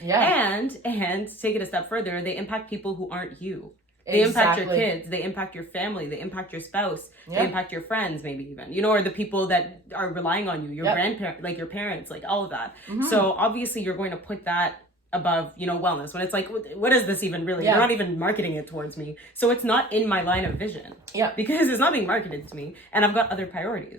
Yeah. And to take it a step further, they impact people who aren't you. They impact your kids, they impact your family, they impact your spouse, they impact your friends, maybe even, or the people that are relying on you, your grandparents, like your parents, like all of that. So obviously you're going to put that above, wellness, when it's like, what is this even really? You're not even marketing it towards me. So it's not in my line of vision. Yeah. Because it's not being marketed to me, and I've got other priorities.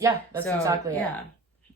Yeah, that's exactly it.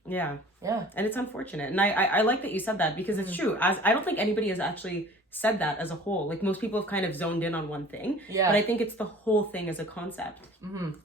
Yeah. And it's unfortunate. And I like that you said that, because it's true. I don't think anybody has actually said that as a whole. Like, most people have kind of zoned in on one thing. Yeah. But I think it's the whole thing as a concept.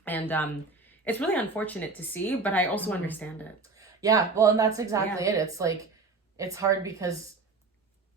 And it's really unfortunate to see, but I also understand it. Yeah, well, and that's exactly it. It's like, it's hard because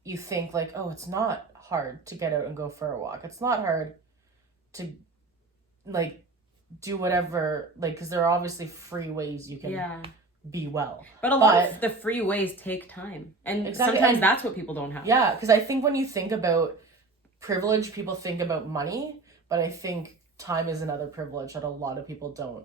you think like, oh, it's not hard to get out and go for a walk. It's not hard to, like, do whatever, like, because there are obviously free ways you can be well. But a lot of the free ways take time. And sometimes that's what people don't have. Yeah, because I think when you think about privilege, people think about money, but I think time is another privilege that a lot of people don't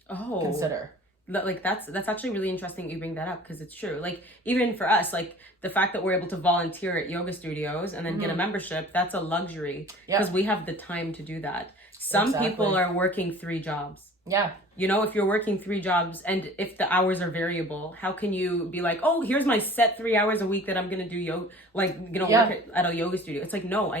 consider. Like, that's actually really interesting you bring that up, because it's true. Like, even for us, like, the fact that we're able to volunteer at yoga studios and then get a membership, that's a luxury, because we have the time to do that. Some people are working 3 jobs. Yeah. If you're working 3 jobs, and if the hours are variable, how can you be like, oh, here's my set 3 hours a week that I'm going to do yoga, like, work at a yoga studio. It's like, no, I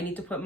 need to put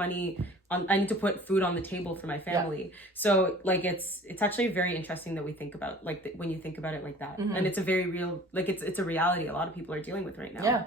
I need to put food on the table for my family. Yeah. So, like, it's actually very interesting that we think about, like, when you think about it like that. And it's a very real, like, it's a reality a lot of people are dealing with right now. Yeah.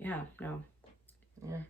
Yeah, no.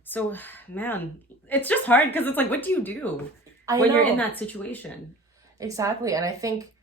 So, man, it's just hard because it's like, what do you do when you're in that situation? Exactly. And I think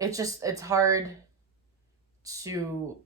it's hard to,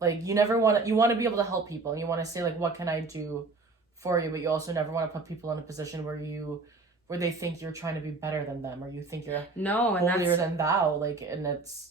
like, you want to be able to help people, and you want to say, like, what can I do for you? But you also never want to put people in a position where they think you're trying to be better than them, or you think you're holier than thou. Like, and it's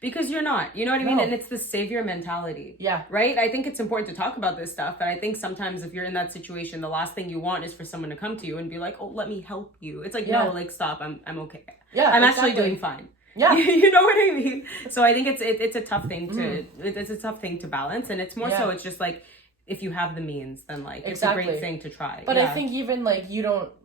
because you're not, you know what I mean? And it's the savior mentality. Yeah. Right? I think it's important to talk about this stuff, but I think sometimes if you're in that situation, the last thing you want is for someone to come to you and be like, oh, let me help you. It's like, no, like, stop. I'm okay. Yeah. I'm actually doing fine. Yeah. You know what I mean? So I think it's a tough thing it's a tough thing to balance. And it's more so, it's just like, if you have the means, then like, it's a great thing to try. But I think even like, you don't,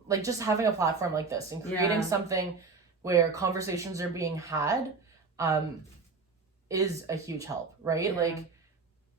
like, just having a platform like this and creating something where conversations are being had, is a huge help, right? Like,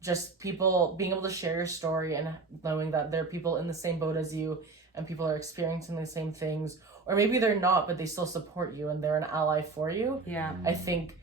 just people being able to share your story and knowing that there are people in the same boat as you and people are experiencing the same things, or maybe they're not, but they still support you and they're an ally for you. Yeah. I think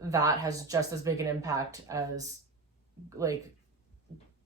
that has just as big an impact as, like,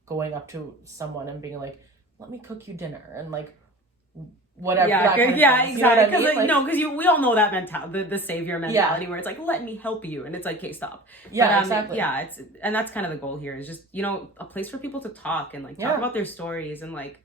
going up to someone and being like, let me cook you dinner, and like, whatever. Exactly. Because we all know that mentality, the savior mentality, where it's like, let me help you, and it's like, okay, stop. Yeah, exactly. Yeah, and that's kind of the goal here, is just, you know, a place for people to talk and like talk about their stories and like,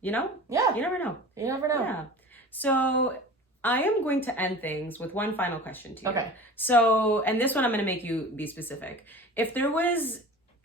you know, you never know. Yeah. So I am going to end things with one final question to you. Okay. So, and this one I'm going to make you be specific. If there was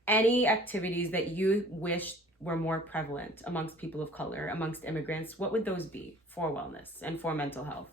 any activities that you wished were more prevalent amongst people of color, amongst immigrants, what would those be for wellness and for mental health?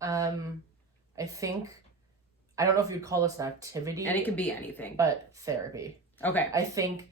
I think, I don't know if you'd call this an activity. And it could be anything. But therapy. Okay. I think,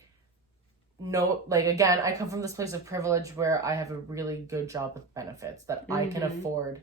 like, again, I come from this place of privilege where I have a really good job with benefits, that I can afford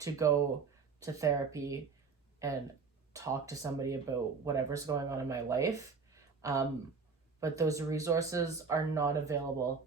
to go to therapy and talk to somebody about whatever's going on in my life. But those resources are not available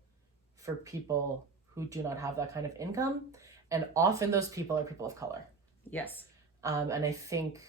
for people who do not have that kind of income. And often those people are people of color. Yes. And I think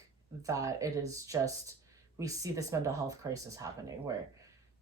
that it is just, we see this mental health crisis happening where,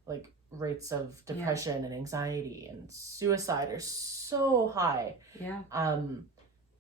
like, rates of depression and anxiety and suicide are so high. Yeah.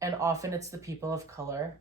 And often it's the people of color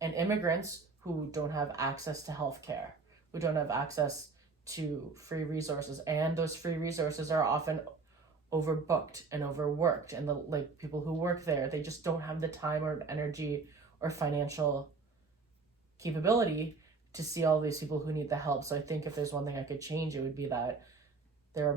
and immigrants who don't have access to healthcare, who don't have access to free resources, and those free resources are often overbooked and overworked, and the, like, people who work there, they just don't have the time or energy or financial capability to see all these people who need the help. So I think if there's one thing I could change, it would be that there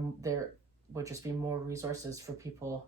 would just be more resources for people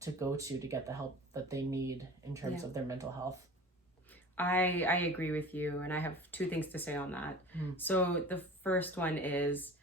to go to get the help that they need in terms of their mental health. I agree with you, and I have two things to say on that. So the first one is,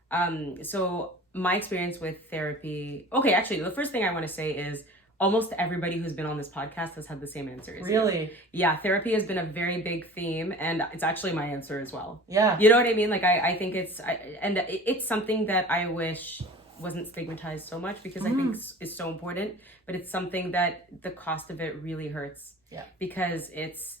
so my experience with therapy, okay, actually, the first thing I want to say is almost everybody who's been on this podcast has had the same answer as Really? you. Yeah, therapy has been a very big theme, and it's actually my answer as well. Yeah. You know what I mean? Like, I think it's something that I wish wasn't stigmatized so much, because I think is so important, but it's something that the cost of it really hurts. Yeah. Because it's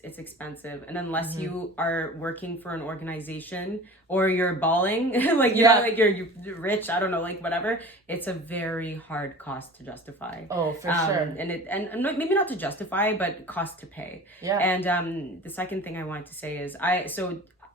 expensive, and unless you are working for an organization or you're balling, like, you know, like you're rich, I don't know, like, whatever, it's a very hard cost to justify. Oh, for sure. And maybe not to justify, but cost to pay. Yeah. And the second thing I wanted to say is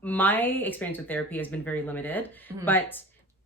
my experience with therapy has been very limited, but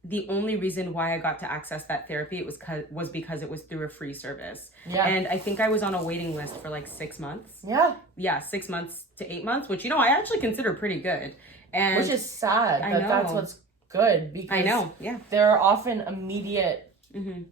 the only reason why I got to access that therapy was because it was through a free service. Yeah. And I think I was on a waiting list for like 6 months. Yeah. Yeah, 6 months to 8 months, which, you know, I actually consider pretty good. And which is sad, but that's what's good, because I know, yeah, there are often immediate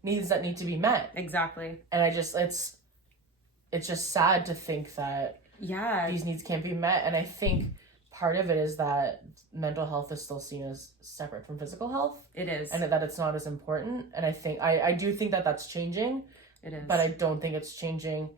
needs that need to be met. Exactly. And it's just sad to think that these needs can't be met. And I think part of it is that mental health is still seen as separate from physical health. It is. And that it's not as important. And I think, I do think that that's changing. It is. But I don't think it's changing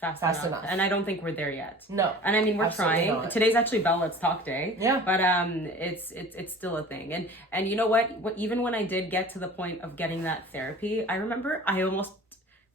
fast enough. And I don't think we're there yet. No. And I mean, we're trying. Not. Today's actually Bell Let's Talk Day. Yeah. But it's still a thing. And you know what? Even when I did get to the point of getting that therapy, I remember I almost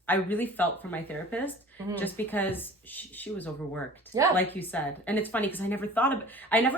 I really felt for my therapist just because she was overworked. Yeah. Like you said. And it's funny because I never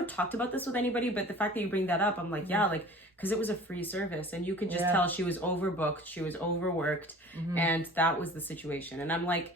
talked about this with anybody, but the fact that you bring that up, I'm like, yeah, like, because it was a free service and you could just tell she was overbooked, she was overworked, and that was the situation. And I'm like,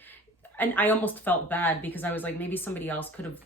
and I almost felt bad because I was like, maybe somebody else could have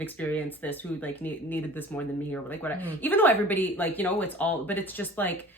experienced this who like needed this more than me or like whatever. Even though everybody like, but it's just like,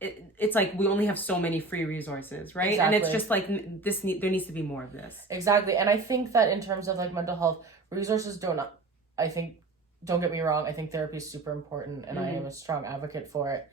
it's like we only have so many free resources, right? Exactly. And it's just like there needs to be more of this. Exactly. And I think that in terms of like mental health, resources don't get me wrong, I think therapy is super important and I am a strong advocate for it.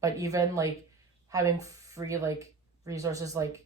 But even like having free like resources, like,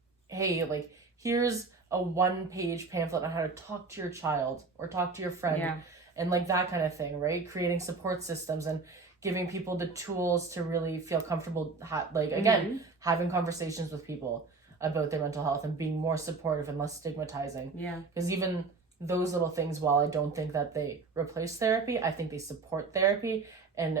hey, like here's a 1-page pamphlet on how to talk to your child or talk to your friend and like that kind of thing, right? Creating support systems and giving people the tools to really feel comfortable, again, having conversations with people about their mental health and being more supportive and less stigmatizing. Yeah. Because even those little things, while I don't think that they replace therapy, I think they support therapy, and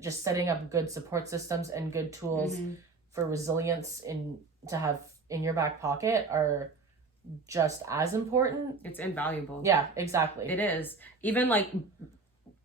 just setting up good support systems and good tools for resilience to have in your back pocket are just as important. It's invaluable. Yeah, exactly. It is. Even like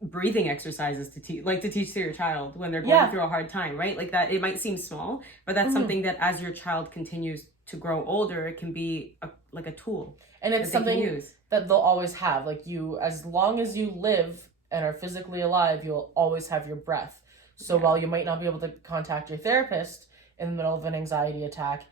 breathing exercises to teach to your child when they're going through a hard time, right? Like that, it might seem small, but that's something that as your child continues to grow older, it can be like a tool. And it's something that they'll always have. Like you, as long as you live and are physically alive, you'll always have your breath. So while you might not be able to contact your therapist in the middle of an anxiety attack,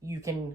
you can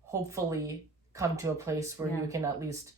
hopefully come to a place where you can at least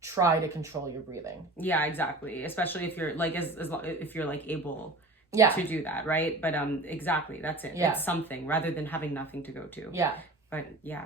try to control your breathing. Yeah, exactly. Especially if you're like if you're like able to do that, right? But exactly, that's it. It's something rather than having nothing to go to. Yeah. But yeah.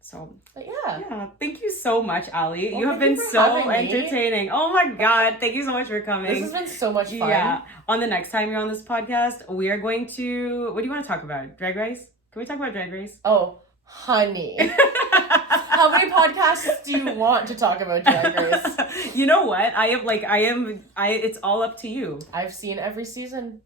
So yeah. Thank you so much, Ali. Well, you have been so entertaining. Oh my God. Thank you so much for coming. This has been so much fun. Yeah. On the next time you're on this podcast, we are going to, what do you want to talk about? Drag Race? Can we talk about Drag Race? Oh, honey. How many podcasts do you want to talk about Drag Race? You know what? It's all up to you. I've seen every season.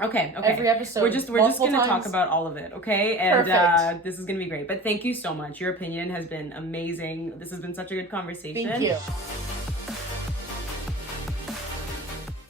Okay. Every episode. We're just gonna talk about all of it, okay? And this is gonna be great. But thank you so much. Your opinion has been amazing. This has been such a good conversation. Thank you.